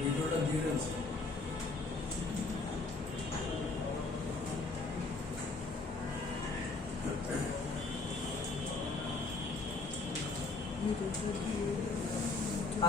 ভিডিওটা দিয়ে দিয়েছে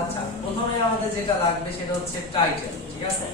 আচ্ছা, প্রথমে আমাদের যেটা লাগবে সেটা হচ্ছে টাইটেল। ঠিক আছে?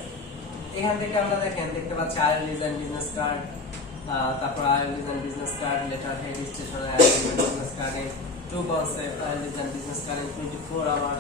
এখান থেকে আমরা দেখতে পাচ্ছি আইএল ডিজাইন বিজনেস কার্ড, তারপর I'll design business card, letterhead, stationery I'll design business card, two concept I'll design business card 24 hour.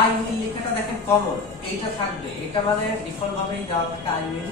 I will লেখাটা দেখেন কমন, এইটা থাকবে, এটা মানে ডিফল্ট ভাবেই দেওয়া থাকে আই উইল।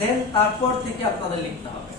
দেন তারপর থেকে আপনাদের লিখতে হবে।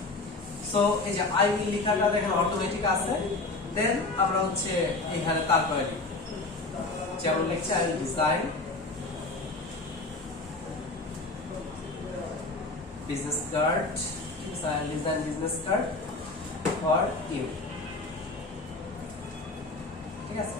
সো এই যে আই উইল লেখাটা দেখেন অটোমেটিক আছে। দেন আমরা হচ্ছে এখানে তারপরে লিখব, যেমন লিখছি I will design business card, I will design business card for you. ঠিক আছে?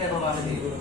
এরকম ভাবে দিয়ে দেব।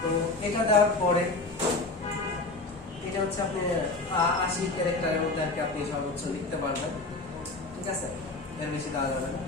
তো এটা দেওয়ার পরে এটা হচ্ছে আপনি 80 ক্যারেক্টারের মধ্যে আর কি আপনি সর্বোচ্চ লিখতে পারবেন। ঠিক আছে? এর বেশি দেওয়া যাবে না।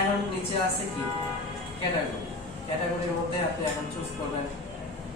এখন নিচে আছে কি ক্যাটাগরি, ক্যাটাগরির মধ্যে আপনি এখন চুজ করবেন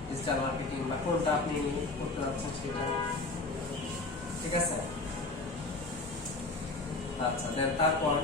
ডিজিটাল মার্কেটিং বা কোনটা আপনি করতে যাচ্ছেন সেটা। ঠিক আছে? আচ্ছা, দেন তারপর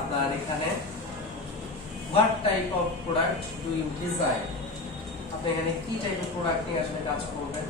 আপনার এখানে what type of product do you design, আপনি এখানে কি টাইপের প্রোডাক্ট নিয়ে আসলে কাজ করবেন।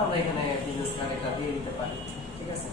আমরা এখানে বিজনেস কার্ড এটা দিয়ে দিতে পারি। ঠিক আছে?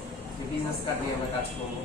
বিজনেস কার্ড নিয়ে আমরা কাজ করব।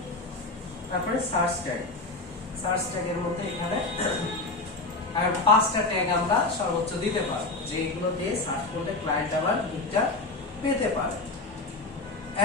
তারপরে সার্চ ট্যাগ, সার্চ ট্যাগের মধ্যে এখানে আর 5টা ট্যাগ আমরা সর্বোচ্চ দিতে পারবো, যেগুলো দিয়ে সার্চ করলে ক্লায়েন্ট আবার গিগটা পেতে পারে।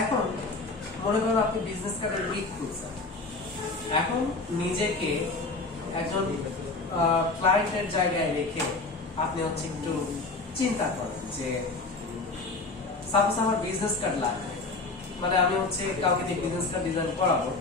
এখন মনে করেন আপনি বিজনেস কার্ডের গিগ খুঁজছেন, এখন নিজেকে একজন ক্লায়েন্টের জায়গায় রেখে আপনি হচ্ছে একটু চিন্তা করেন যে সাপোজ আমার বিজনেস কার্ড লাগবে, মানে আমি হচ্ছে কাউকে দিয়ে বিজনেস কার্ড ডিজাইন করাবো।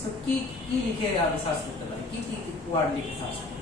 সো কি কি লিখে আমি সার্চ করতে পারি, কি কি ওয়ার্ড লিখে সার্চ করব।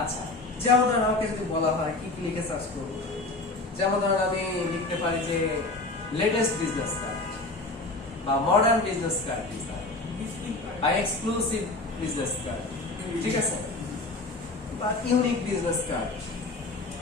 আচ্ছা, যেমন ধরেন আমাকে যদি বলা হয় কি কি লিখে সার্চ করব, যেমন ধরেন আমি লিখতে পারি যে লেটেস্ট বিজনেস কার্ড বা মডার্ন বিজনেস কার্ড ডিজাইন বা এক্সক্লুসিভ বিজনেস কার্ড। ঠিক আছে? বা ইউনিক বিজনেস কার্ড।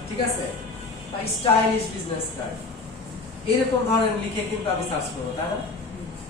ঠিক আছে? বা স্টাইলিশ বিজনেস কার্ড। এরকম ধরনের লিখে কিন্তু আমি সার্চ করবো, তাই না?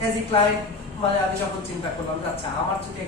এজ এ ক্লায়েন্ট, মানে আমি যখন চিন্তা করলাম আচ্ছা আমার যদি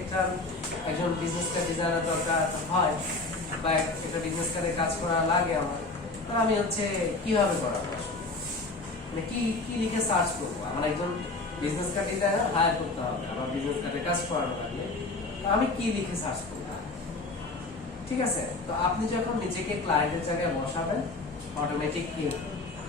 একজন বিজনেস কার্ড ডিজাইনার দরকার হয় বা একটা বিজনেস কার্ডে কাজ করা লাগে আমার, তাহলে আমি হচ্ছে কিভাবে করাবো। মানে কি কি লিখে সার্চ করবো? আমার একজন বিজনেস কার্ড ডিজাইনার হায়ার করতে হবে, আমার বিজনেস কার্ডে কাজ করানো লাগলে আমি কি লিখে সার্চ করবো? ঠিক আছে, তো আপনি যখন নিজেকে ক্লায়েন্টের জায়গায় বসাবেন অটোমেটিক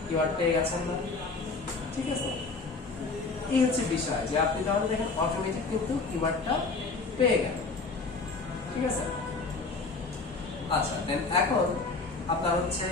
কিওয়ার্ড পেয়ে গেছেন না? ঠিক আছে, এই হচ্ছে বিষয় যে আপনি তাহলে দেখেন অটোমেটিক কিন্তু কিওয়ার্ডটা পেয়ে গেলেন। ঠিক আছে, আচ্ছা দেন এখন আপনার হচ্ছে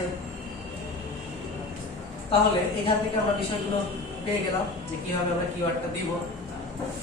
তাহলে এখান থেকে আমরা বিষয়গুলো পেয়ে গেলাম যে কিভাবে আমরা কিওয়ার্ডটা দিব।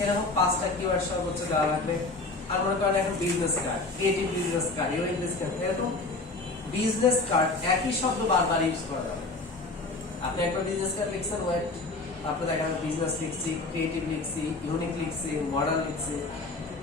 এরকম 5টা কিওয়ার্ড সর্বোচ্চ দেওয়া লাগবে। আর মনে করেন এখন business card, creative business card, UI business card, এরকম বিজনেস কার্ড একই শব্দ বারবার ইউজ করা যাবে। আপনি একবার বিজনেস কার্ড লিখছেন, ওয়েট, তারপরে দেখেন বিজনেস লিখছি, ক্রিয়েটিভ লিখছি, ইউনিক লিখছি, মডার্ন লিখছি,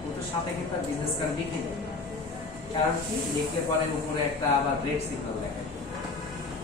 ওটার সাথে কিন্তু বিজনেস কার্ড লিখে নেই। কারণ কি, লিখলে পরে উপরে একটা আবার ব্রেড সিগন্যাল লেখা,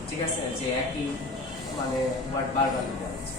ঠিক আছে, যে একই মানে ওয়ার্ড বারবার লিখা হচ্ছে।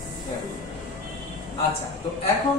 আচ্ছা, তো এখন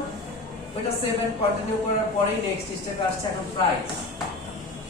ওইটা 7 কন্টিনিউ করার পরেই নেক্সট স্টেপে আসছে এখন প্রাইস।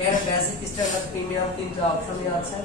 এর বেসিক, স্ট্যান্ডার্ড, প্রিমিয়াম 3টা অপশনই আছে।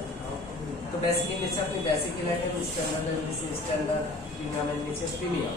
তো বেসিকের নিচে আপনি বেসিক লেখেন, স্ট্যান্ডার্ডের নিচে স্ট্যান্ডার্ড, প্রিমিয়ামের নিচে প্রিমিয়াম।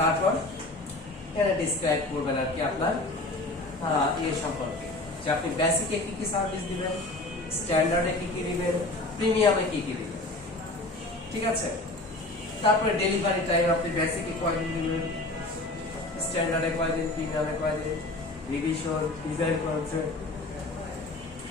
তারপর এখানে ডিসক্রাইব করবেন আর কি আপনার ইয়ে সম্পর্কে, যে আপনি বেসিকে কি কি সার্ভিস দিবেন, স্ট্যান্ডার্ডে কি কি দিবেন, প্রিমিয়ামে কি কি দিবেন। ঠিক আছে, তারপরে ডেলিভারি টাইম আপনি বেসিকে কয়দিন দিবেন, স্ট্যান্ডার্ডে কয়দিন, প্রিমিয়ামে কয়দিন, রিভিশন, ডিজাইন করছে।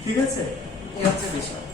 ঠিক আছে, এই হচ্ছে বিষয়।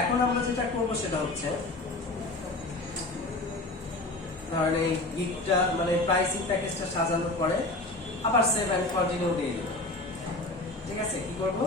এখন আমরা যেটা করবো সেটা হচ্ছে ধরেন এই গিগটা মানে প্রাইসিং প্যাকেজটা সাজানোর পরে আবার 7 কন্টিনিউ দিয়ে দিব। ঠিক আছে, কি করব?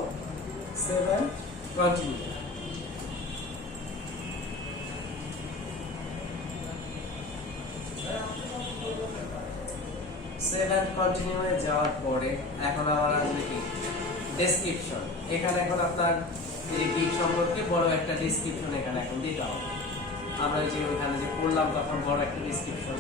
7 কন্টিনিউ। কন্টিনিউয়ে যাওয়ার পরে এখন আমার আসবে কি ডেসক্রিপশন। এখানে এখন আপনার এই গিগ সম্পর্কে বড় একটা ডেসক্রিপশন এখানে এখন দিতে হবে। আমরা যে ওখানে যে পড়লাম তখন বড় একটা ডেসক্রিপশন,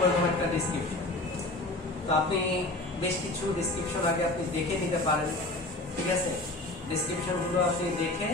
ওরকম একটা ডেসক্রিপশন। তো আপনি বেশ কিছু ডেসক্রিপশন আগে আপনি দেখে নিতে পারেন। ঠিক আছে, ডেসক্রিপশনগুলো আপনি দেখে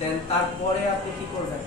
দেন তারপরে আপনি কি করবেন,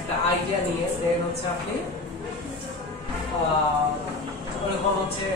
একটা আইডিয়া নিয়ে দেন হচ্ছে আপনি ওরকম হচ্ছে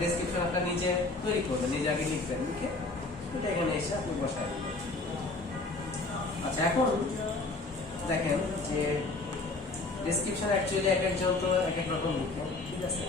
ডেসক্রিপশন একটা নিজে তৈরি করবেন, নিজে আগে লিখবেন, লিখে এটা এখানে এসে আপনি বসায় দিবেন। আচ্ছা, এখন দেখেন যে ডেসক্রিপশন অ্যাকচুয়ালি এক একজন তো এক এক রকম লিখে। ঠিক আছে,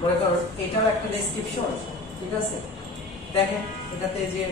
মনে করুন এটাও একটা ডেসক্রিপশন। ঠিক আছে, দেখেন এটাতে যে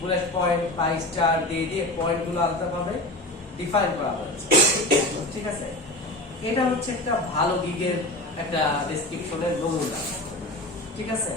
বুলেট পয়েন্ট বা স্টার দিয়ে দিয়ে পয়েন্টগুলো আলাদাভাবে ডিফাইন করা হয়েছে। ঠিক আছে, এটা হচ্ছে একটা ভালো গিগের একটা ডেসক্রিপশনের নমুনা। ঠিক আছে,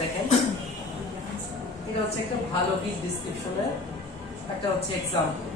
দেখেন এটা হচ্ছে একটা ভালো গিগ ডেসক্রিপশনের একটা হচ্ছে এক্সাম্পল।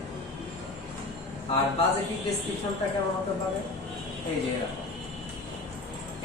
আর বাজেটিং ডেসক্রিপশনটা কেমন হতে পারে, এই যে এরকম,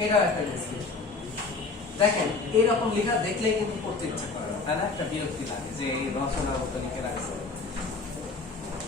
এটাও একটা ডেসক্রিপশন। দেখেন এইরকম লেখা দেখলেই কিন্তু পড়তে ইচ্ছে করে না, তাই না? একটা বিরক্তি লাগে যে এই রচনার মতো লিখে রাখছে।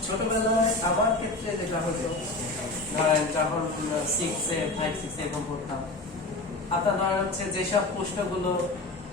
ছোটবেলায় আমার ক্ষেত্রে যেটা হতো, ধরেন যখন 6-এ 5-6 এরকম পড়তাম, আপনার ধরেন হচ্ছে যেসব প্রশ্নগুলো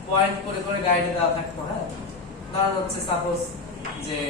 পয়েন্ট করে করে গাইডে দেওয়া থাকতো, হ্যাঁ, ধরেন হচ্ছে সাপোজ যে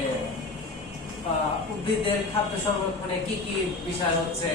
উদ্ভিদের খাদ্য সংরক্ষণে কি কি বিষয় হচ্ছে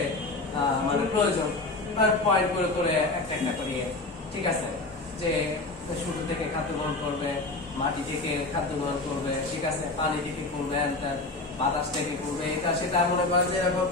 মানে প্রয়োজন, তার পয়েন্ট করে করে একটা একটা করিয়ে। ঠিক আছে, যে শুরু থেকে খাদ্য গ্রহণ করবে, মাটি থেকে খাদ্য গ্রহণ করবে, ঠিক আছে, পানি থেকে করবে, বাতাস থেকে করবে, এটা সেটা মনে করেন যে এরকম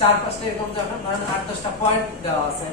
4-5টা এরকম যখন ধরেন 8-10টা পয়েন্ট দেওয়া আছে,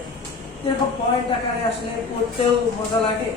এরকম পয়েন্ট আকারে আসলে পড়তেও মজা লাগে,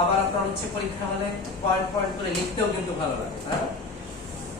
আবার আপনার হচ্ছে পরীক্ষা হলে পয়েন্ট পয়েন্ট করে লিখতেও কিন্তু ভালো লাগে, তাই না?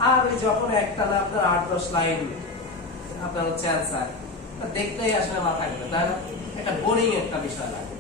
আর ওই যখন একটা না আপনার 8-10 লাইন আপনার হচ্ছে অ্যান্সার, দেখতেই আসলে মাথা গেলে, তাই না? একটা বোরিং একটা বিষয় লাগে।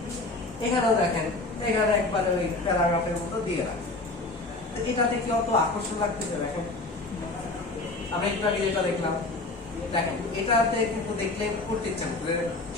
এখানেও দেখেন, এখানে একবারে ওই প্যারাগ্রাফের মতো দিয়ে রাখে, এটাতে কি অত আকর্ষণ লাগতেছে? দেখেন আমরা একটু আগে যেটা দেখলাম, দেখেন এটাতে কিন্তু দেখলে পড়তে ইচ্ছা করতে,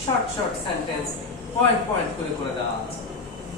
short short sentence point point করে করে দেওয়া আছে।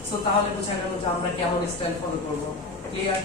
সো তাহলে বোঝা গেল যে আমরা কেমন স্টাইল ফলো করবো। ক্লিয়ার?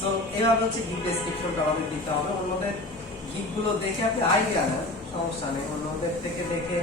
সো এভাবে হচ্ছে গিগ ডেসক্রিপশনটা আমাদের দিতে হবে। আমাদের গিকগুলো দেখে আপনি আইডিয়া নেন, সমস্যা নেই। অন্যদের থেকে দেখে,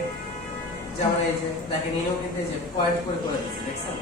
যেমন এই যে দেখেন ইনিও কিন্তু এই যে পয়েন্ট করে করে দিচ্ছে, দেখছেন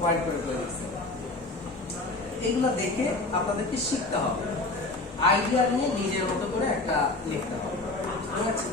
পয়েন্ট করে করে দিচ্ছে। এগুলো দেখে আপনাদেরকে শিখতে হবে, আইডিয়া নিয়ে নিজের মতো করে একটা লিখতে হবে, ঠিক আছে?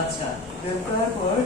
আচ্ছা, তারপর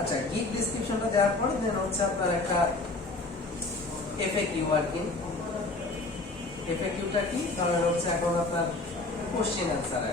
আচ্ছা গিগ ডেসক্রিপশনটা দেওয়ার পর দেন হচ্ছে আপনার একটা এফএকিউ আর কি। এফএকিউটা কি? ধরেন হচ্ছে এখন আপনার কোশ্চেন অ্যানসার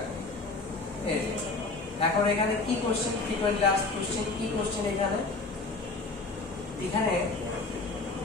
এখন এখানে কি কোশ্চেন, ফ্রিকোয়েন্টলি আস্কড কোশ্চেন, কি কোশ্চেন এখানে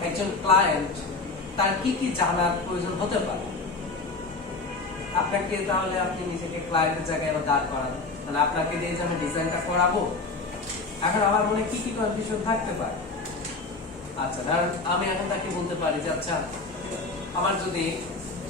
একজন ক্লায়েন্ট তার কি কি জানার প্রয়োজন হতে পারে আপনাকে, তাহলে আপনি নিজেকে ক্লায়েন্টের জায়গায় দাঁড় করান, মানে আপনাকে দিয়ে যে আমি ডিজাইনটা করাবো, এখন আমার মনে কি কি কনফিউশন থাকতে পারে। আচ্ছা ধরেন আমি এখন তাকে বলতে পারি যে আচ্ছা আমার যদি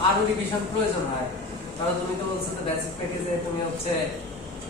আরো রিভিশন প্রয়োজন হয়, তাহলে তুমি তো বলছো যে বেসিক প্যাকেজে তুমি হচ্ছে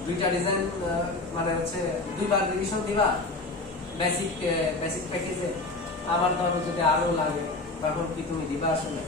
দুইটা ডিজাইন মানে হচ্ছে দুইবার রিভিশন দিবা বেসিক প্যাকেজে, আমার ধরো যদি আরো লাগে তখন কি তুমি দিবা আসলে,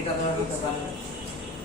এটা ধরে দিতে পারে।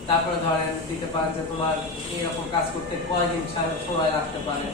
তারপরে ধরেন দিতে পারেন যে তোমার এরকম কাজ করতে কয়দিন সময় লাগতে পারে।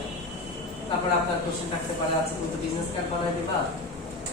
তারপরে আপনার কোশ্চেন থাকতে পারে আচ্ছা তুমি তো বিজনেস কার্ড বানাই দিবা,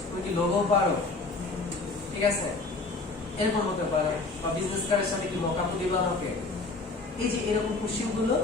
তুমি কি লোগো পারো, ঠিক আছে, এরকম হতে পারে। বা বিজনেস কার্ডের সাথে কি মকআপ দিবা আমাকে। এই যে এরকম কোশ্চেন গুলো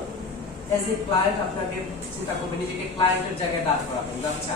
এজ এ ক্লায়েন্ট আপনাকে চিন্তা করবেন, নিজেকে ক্লায়েন্টের জায়গায় দাঁড় করাবেন। আচ্ছা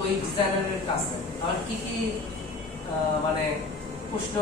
ওই ডিজাইনারের কাছে আমার কি কি মানে প্রশ্ন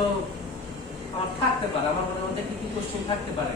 আমার থাকতে পারে, আমার মনের মধ্যে কি কি কোশ্চেন থাকতে পারে,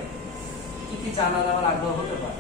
কি কি জানার আমার আগ্রহ হতে পারে।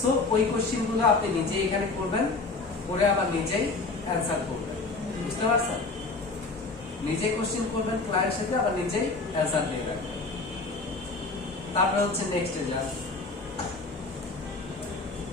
সো ওই কোশ্চেন গুলো আপনি নিজে এখানে করবেন, করে আবার নিজেই অ্যান্সার করবেন, বুঝতে পারছেন? নিজে কোশ্চেন করবেন ক্লায়েন্টের সাথে, আবার নিজেই অ্যান্সার দিয়ে রাখবেন। তারপরে হচ্ছে নেক্সটে যান।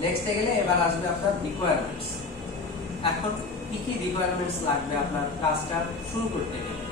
নেক্সটে গেলে এবার আসবে আপনার রিকোয়ারমেন্টস। এখন কি কি রিকোয়ারমেন্টস লাগবে আপনার কাজটা শুরু করতে গেলে,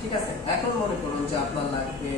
ঠিক আছে? এখন মনে করুন যে আপনার লাগবে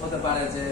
হতে পারে যে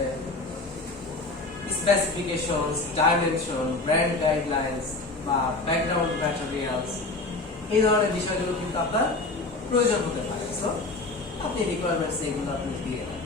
স্পেসিফিকেশনস, ডাইমেনশন, ব্র্যান্ড গাইডলাইন্স বা ব্যাকগ্রাউন্ড ম্যাটেরিয়ালস, এই ধরনের বিষয়গুলো কিন্তু আপনার প্রয়োজন হতে পারে। সো আপনি রিকোয়ারমেন্টস এগুলো আপনি দিয়ে দেন।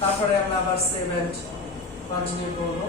তারপরে আমরা আবার 7 কন্টিনিউ করব।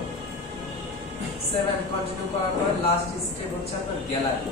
7 কন্টিনিউ করার পরে লাস্ট স্টেপ হচ্ছে আপনার গ্যালারি,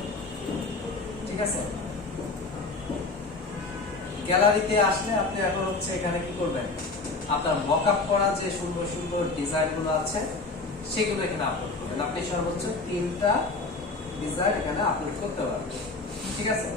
ঠিক আছে? গ্যালারিতে আসলে আপনি এখন হচ্ছে এখানে কি করবেন, আপনার মকআপ করা যে সুন্দর সুন্দর ডিজাইনগুলো আছে সেগুলো এখানে আপলোড করবেন। আপনি সর্বোচ্চ 3টা ডিজাইন এখানে আপলোড করতে পারবেন, ঠিক আছে?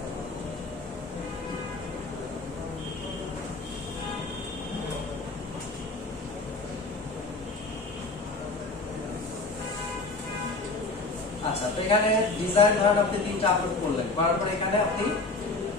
আচ্ছা তো এখানে ডিজাইন ধরেন আপনি 3টা আপলোড করলেন, করার পর এখানে আপনি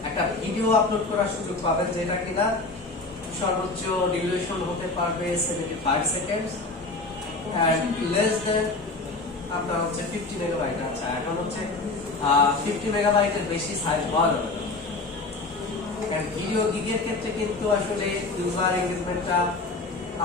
একটা ভিডিও আপলোড করার সুযোগ পাবেন, যেটা কিনা সর্বোচ্চ ডিউরেশন হতে পারবে 75 সেকেন্ডস এন্ড লেস দেন আপনার হচ্ছে 50 মেগাবাইট। আচ্ছা এখন হচ্ছে 50 মেগাবাইটের বেশি সাইজ হওয়া যাবে না, কারণ ভিডিও গিগের ক্ষেত্রে কিন্তু আসলে ইউজার এনগেজমেন্টটা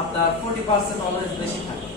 আপনার 40% অলওয়েজ বেশি থাকে।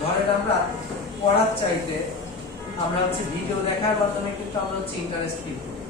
ধরেন আমরা পড়ার চাইতে আমরা হচ্ছে ভিডিও দেখার মাধ্যমে কিন্তু আমরা হচ্ছে ইন্টারেস্ট ফিল করি।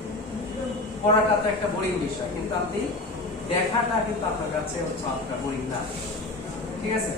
পড়াটা তো একটা বোরিং বিষয়, কিন্তু আপনি দেখাটা কিন্তু আপনার কাছে হচ্ছে অতটা বোরিং না, ঠিক আছে?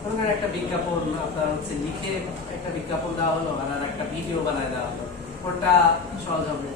ধরুন একটা বিজ্ঞাপন আপনার হচ্ছে লিখে একটা বিজ্ঞাপন দেওয়া হলো আর একটা ভিডিও বানায় দেওয়া হলো, ওটা সহজ হবে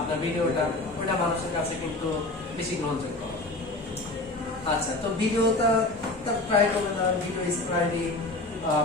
আপনার ভিডিওটা, ওটা মানুষের কাছে কিন্তু বেশি গ্রহণযোগ্য হবে। আচ্ছা তো ভিডিওটা ট্রাই করবেন, ভিডিও স্প্রাইডি,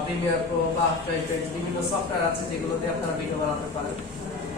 প্রিমিয়ার প্রো বা আফটার এফেক্টস বিভিন্ন সফটওয়্যার আছে যেগুলো দিয়ে আপনারা ভিডিও বানাতে পারেন।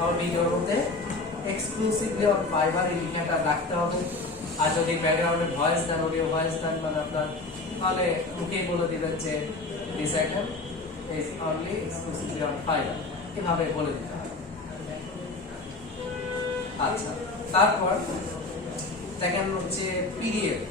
আর ভিডিওর মধ্যে এক্সক্লুসিভলি অন ফাইবার এই লিঙ্কটা রাখতে হবে। আর যদি ব্যাকগ্রাউন্ডে ভয়েস দেন, অডিও ভয়েস দেন, মানে আপনার তাহলে মুখেই বলে দিবেন যে this item is only exclusively on fibre, এভাবে বলে দিতে হবে। আচ্ছা তারপর দেখেন হচ্ছে পিডিএফ।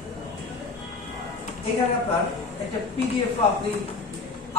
এখানে আপনার একটা পিডিএফ আপনি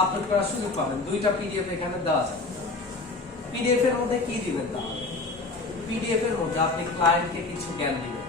আপলোড করার সুযোগ পাবেন, 2টা পিডিএফ এখানে দেওয়া যায়। পিডিএফ এর মধ্যে কি দিবেন? তাহলে পিডিএফ এর মধ্যে আপনি ক্লায়েন্টকে কিছু জ্ঞান দিবেন,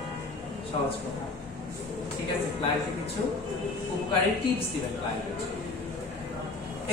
সহজ কথা। ঠিক আছে, ক্লায়েন্টকে কিছু উপকারী টিপস দিবেন ক্লায়েন্টের।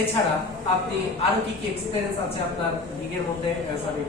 এছাড়া আপনি আরো কি কি এক্সপেরিয়েন্স আছে আপনার গিগের মধ্যে, সরি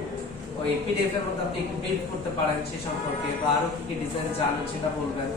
ওই পিডিএফ এর মধ্যে আপনি বিল্ড করতে পারেন সে সম্পর্কে, বা আরো কি কি ডিজাইন জানেন সেটা বলবেন।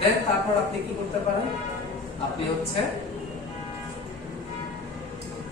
দেন তারপর আপনি কি করতে পারেন, আপনি হচ্ছে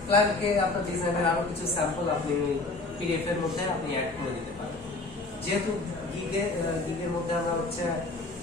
ক্লায়েন্টকে আপনার ডিজাইনের আরো কিছু স্যাম্পল আপনি পিডিএফ এর মধ্যে আপনি অ্যাড করে দিতে পারেন। যেহেতু গিগের মধ্যে আমরা হচ্ছে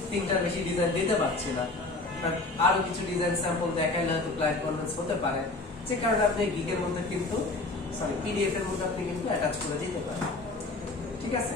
3টার বেশি ডিজাইন দিতে পারছি না, বাট আরো কিছু ডিজাইন স্যাম্পল দেখাইলে হয়তো ক্লায়েন্ট কনভিন্স হতে পারে, যে কারণে আপনি গিগের মধ্যে কিন্তু পিডিএফ এর মধ্যে আপনি কিন্তু অ্যাটাচ করে দিতে পারেন। ঠিক আছে,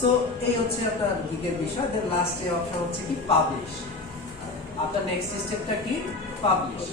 সো এই হচ্ছে আপনার গিগের বিষয়। দেন লাস্টে অপশন হচ্ছে কি পাবলিশ। আপনার নেক্সট স্টেপটা কি, পাবলিশ।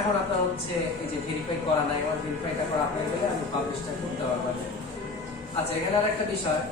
এখন আপনার হচ্ছে এই যে ভেরিফাই করা নাই, আমার ভেরিফাইটা করা হয়ে গেলে আমি পাবলিশটা করতে পারবো। আচ্ছা, এখানে আর একটা বিষয়,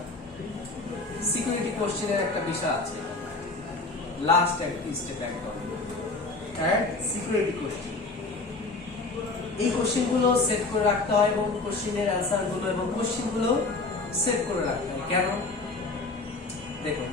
সিকিউরিটি কোশ্চেনের একটা বিষয় আছে লাস্ট একটা স্টেপ একদম, অ্যাড সিকিউরিটি কোশ্চেন। এই কোশ্চেনগুলো সেট করে রাখতে হয় এবং কোশ্চেনের অ্যানসারগুলো এবং কোশ্চেনগুলো সেট করে রাখতে হয়। কেন? দেখুন,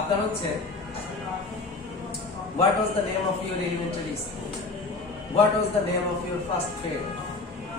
আপনার হচ্ছে what was the name of your elementary school, what was the name of your first grade,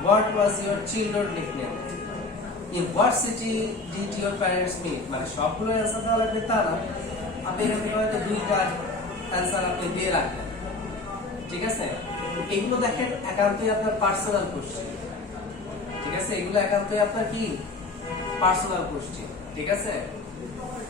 what was your childhood nickname, in what city did your parents meet। মানে সবগুলো অ্যানসার দেওয়া লাগবে তা না, আপনি এখান থেকে হয়তো 2টা অ্যানসার আপনি দিয়ে রাখবেন। ঠিক আছে, এগুলো দেখেন একান্তই আপনার পার্সোনাল কোশ্চেন। ঠিক আছে, এগুলো একান্তই আপনার কি পার্সোনাল কোশ্চেন। ঠিক আছে,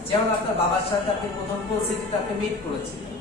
যেমন আপনার বাবার সাথে আপনি প্রথম কোন সিটিতে আপনি মিট করেছিলেন,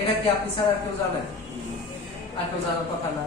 এটা কি আপনি ছাড়া কেউ জানেন? আর কেউ জানার কথা না।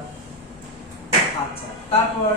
আচ্ছা, তারপর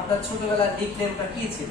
আপনার ছোটবেলার নিকনেমটা কি ছিল,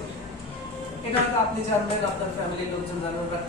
এটা হয়তো আপনি জানবেন, আপনার ফ্যামিলির লোকজন জানবেন, বাট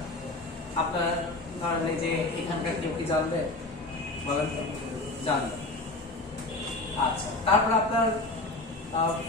আপনার ধরেন এই যে এখানকার কেউ কি জানবে, বলেন তো? জানবে। আচ্ছা, তারপর আপনার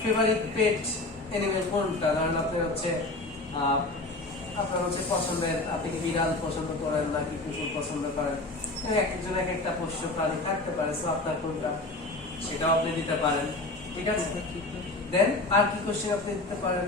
ফেভারিট পেট অ্যানিমেল কোনটা, ধরেন আপনার হচ্ছে পছন্দের, আপনি কি বিড়াল পছন্দ করেন নাকি কুকুর পছন্দ করেন, এক একজন এক একটা পোষ্য প্রাণী থাকতে পারে, সো আপনার কোনটা সেটাও আপনি দিতে পারেন। ঠিক আছে, দেন আর কি কোশ্চেন আপনি দিতে পারেন,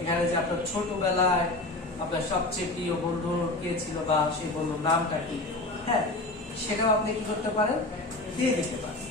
এখানে যে আপনার ছোটবেলায় আপনার সবচেয়ে প্রিয় বন্ধু কে ছিল বা সেই বন্ধুর নামটা কি, হ্যাঁ সেটাও আপনি কি করতে পারেন, দিয়ে দিতে পারেন।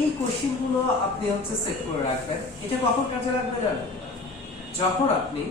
এই কোশ্চেন গুলো আপনি হচ্ছে সেট করে রাখবেন। এটা কখন কাজে লাগবে জানেন? যখন আপনি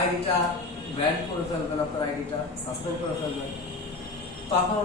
আইডিটা ব্যান করে ফেলবেন, আপনার আইডিটা সাসপেন্ড করে ফেলবেন, তখন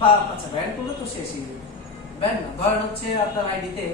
বা আচ্ছা ব্যান করলে তো শেষই, ব্যান না, ধরেন হচ্ছে আপনার আইডিতে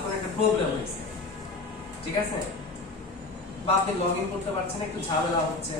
কোনো একটা প্রবলেম হয়েছে, ঠিক আছে, বা আপনি লগ ইন করতে পারছেন, একটু ঝামেলা হচ্ছে,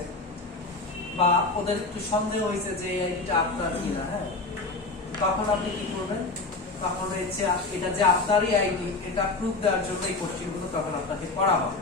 বা ওদের একটু সন্দেহ হয়েছে যে এই আইডিটা আপনার কিনা, হ্যাঁ, তখন আপনি কি করবেন, তখন হচ্ছে এটা যে আপনারই আইডি এটা প্রুফ দেওয়ার জন্য এই কোশ্চেন গুলো তখন আপনাকে করা হবে।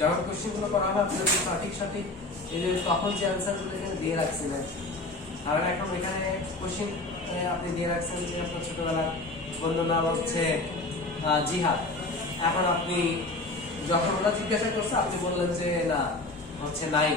যখন কোশ্চেন গুলো করা হবে, আপনি সঠিক এই যে তখন যে অ্যান্সার গুলো এখানে দিয়ে রাখছিলেন, আর এখন এখানে কোশ্চেন আপনি দিয়ে রাখছেন যে আপনার ছোটবেলার বন্ধুর নাম হচ্ছে জিহাদ। এখন আপনি যখন ওরা জিজ্ঞাসা করছে আপনি বললেন যে না হচ্ছে নাই,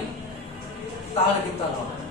তাহলে কিন্তু আর হবে না,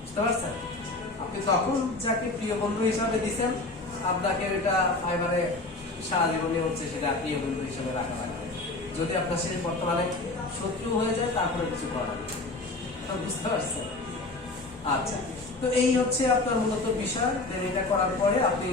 বুঝতে পারছেন? আপনি তখন যাকে প্রিয় বন্ধু হিসাবে দিচ্ছেন, আপনাকে এটা ফাইবারে সারা জীবনে হচ্ছে সেটা প্রিয় বন্ধু হিসাবে রাখা লাগবে। যদি আপনার সে বর্তমানে শত্রু হয়ে যায় তারপরে কিছু করার নেই, বুঝতে পারছেন? আচ্ছা, তো এই হচ্ছে আপনার মূলত বিষয়। এটা করার পরে আপনি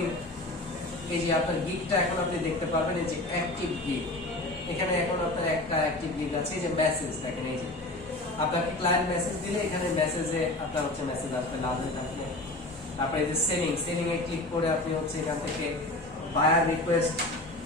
এই যে আপনার গিগটা এখন আপনি দেখতে পারবেন, এই যে অ্যাক্টিভ গিগ, এখানে এখন আপনার একটা অ্যাক্টিভ গিগ আছে। এই যে মেসেজ দেখেন, এই যে আপনাকে ক্লায়েন্ট মেসেজ দিলে এখানে মেসেজে আপনার হচ্ছে মেসেজ আসবে, লাল হয়ে থাকবে। তারপরে এই যে সেলিং এ ক্লিক করে আপনি হচ্ছে এখান থেকে বায়ার রিকোয়েস্ট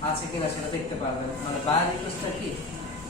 আছে কিনা সেটা দেখতে পারবেন। মানে বায়ার রিকোয়েস্টটা কি,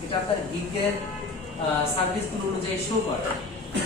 এটা আপনার গিগের সার্ভিসগুলো অনুযায়ী শো করে।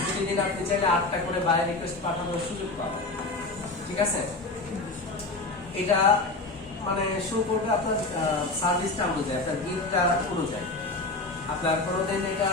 প্রতিদিন আপনি চাইলে 8টা করে বায়ার রিকোয়েস্ট পাঠানোর সুযোগ পাবেন, ঠিক আছে? এটা মানে শো করবে আপনার সার্ভিসটা অনুযায়ী, আপনার গিগটা অনুযায়ী। আপনার কোনোদিন এটা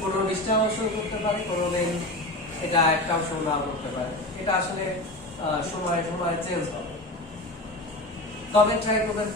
15-20টাও শো করতে পারে, কোনোদিন এটা একটাও শো নাও করতে পারে। এটা আসলে সময় চেঞ্জ হবে। তবে ট্রাই করবেন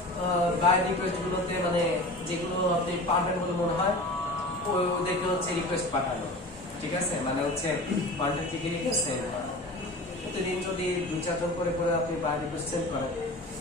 বায়ার রিকোয়েস্ট গুলোতে, মানে যেগুলো আপনি পারবেন বলে মনে হয় ওদেরকে হচ্ছে রিকোয়েস্ট পাঠানো, ঠিক আছে? মানে হচ্ছে কন্ট্যাক্ট থেকে রিকোয়েস্ট সেন্ড করা। প্রতিদিন যদি 2-4 জন করে আপনি বায়ার রিকোয়েস্ট সেন্ড করেন,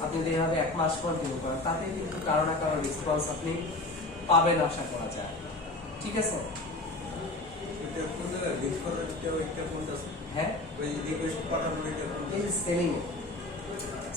আপনি যদি এভাবে 1 মাস কন্টিনিউ করেন, তাতে কিন্তু কারো না কারো রেসপন্স আপনি পাবেন আশা করা যায়, ঠিক আছে? হ্যাঁ এই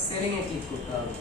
সেলিং এ ক্লিক করতে হবে।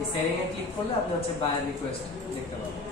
এই সেলিং এ ক্লিক করলে আপনি হচ্ছে বায়ার রিকোয়েস্ট দেখতে পাবেন।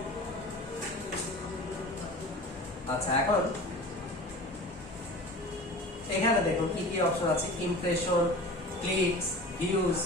আচ্ছা, এখন এখানে দেখুন কি কি অপশন আছে, impression, clicks, views,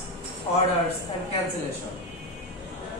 orders and cancellation.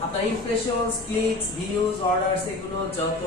আপনার ইমপ্রেশনস, ক্লিকস, ভিউজ, অর্ডারস এগুলো যত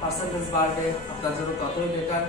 পার্সেন্টেজ বাড়বে আপনার জন্য ততই বেটার।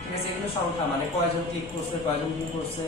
ঠিক আছে, এগুলো সংখ্যা মানে কয়জন ক্লিক করছে, কয়জন ভিউ করছে,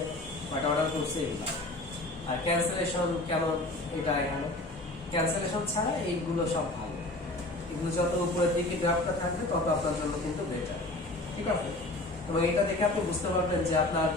কয়টা অর্ডার করছে এগুলো। আর ক্যান্সেলেশন কেমন, এটা এখানে ক্যান্সেলেশন ছাড়া এইগুলো সব ভালো। এগুলো যত উপরের দিকে গ্রাফটা থাকবে তত আপনার জন্য কিন্তু বেটার। ঠিক আছে, এবং এটা দেখে আপনি বুঝতে পারবেন যে আপনার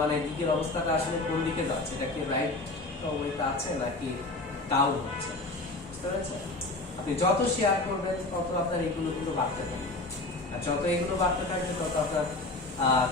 মানে দিকের অবস্থাটা আসলে কোন দিকে যাচ্ছে, এটা কি রাইট ওয়েতে আছে নাকি ডাউন হচ্ছে। বুঝতে পেরেছেন? আপনি যত শেয়ার করবেন তত আপনার এগুলো কিন্তু বাড়তে থাকবে, আর যত এগুলো বাড়তে থাকবে তত আপনার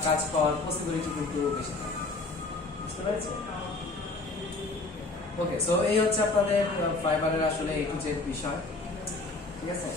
কাজ পাওয়ার পসিবিলিটি কিন্তু বেশি থাকবে। বুঝতে পেরেছেন? ওকে, সো এই হচ্ছে আপনাদের ফাইবারের আসলে এ টু জেড বিষয়। ঠিক আছে,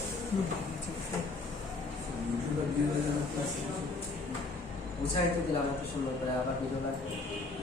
বুঝাই তো দিলাম এত সুন্দর করে, আবার ভিডিও লাগবে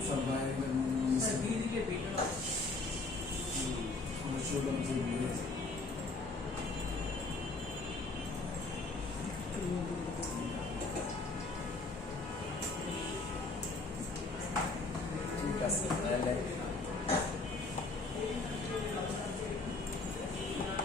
সব ভাই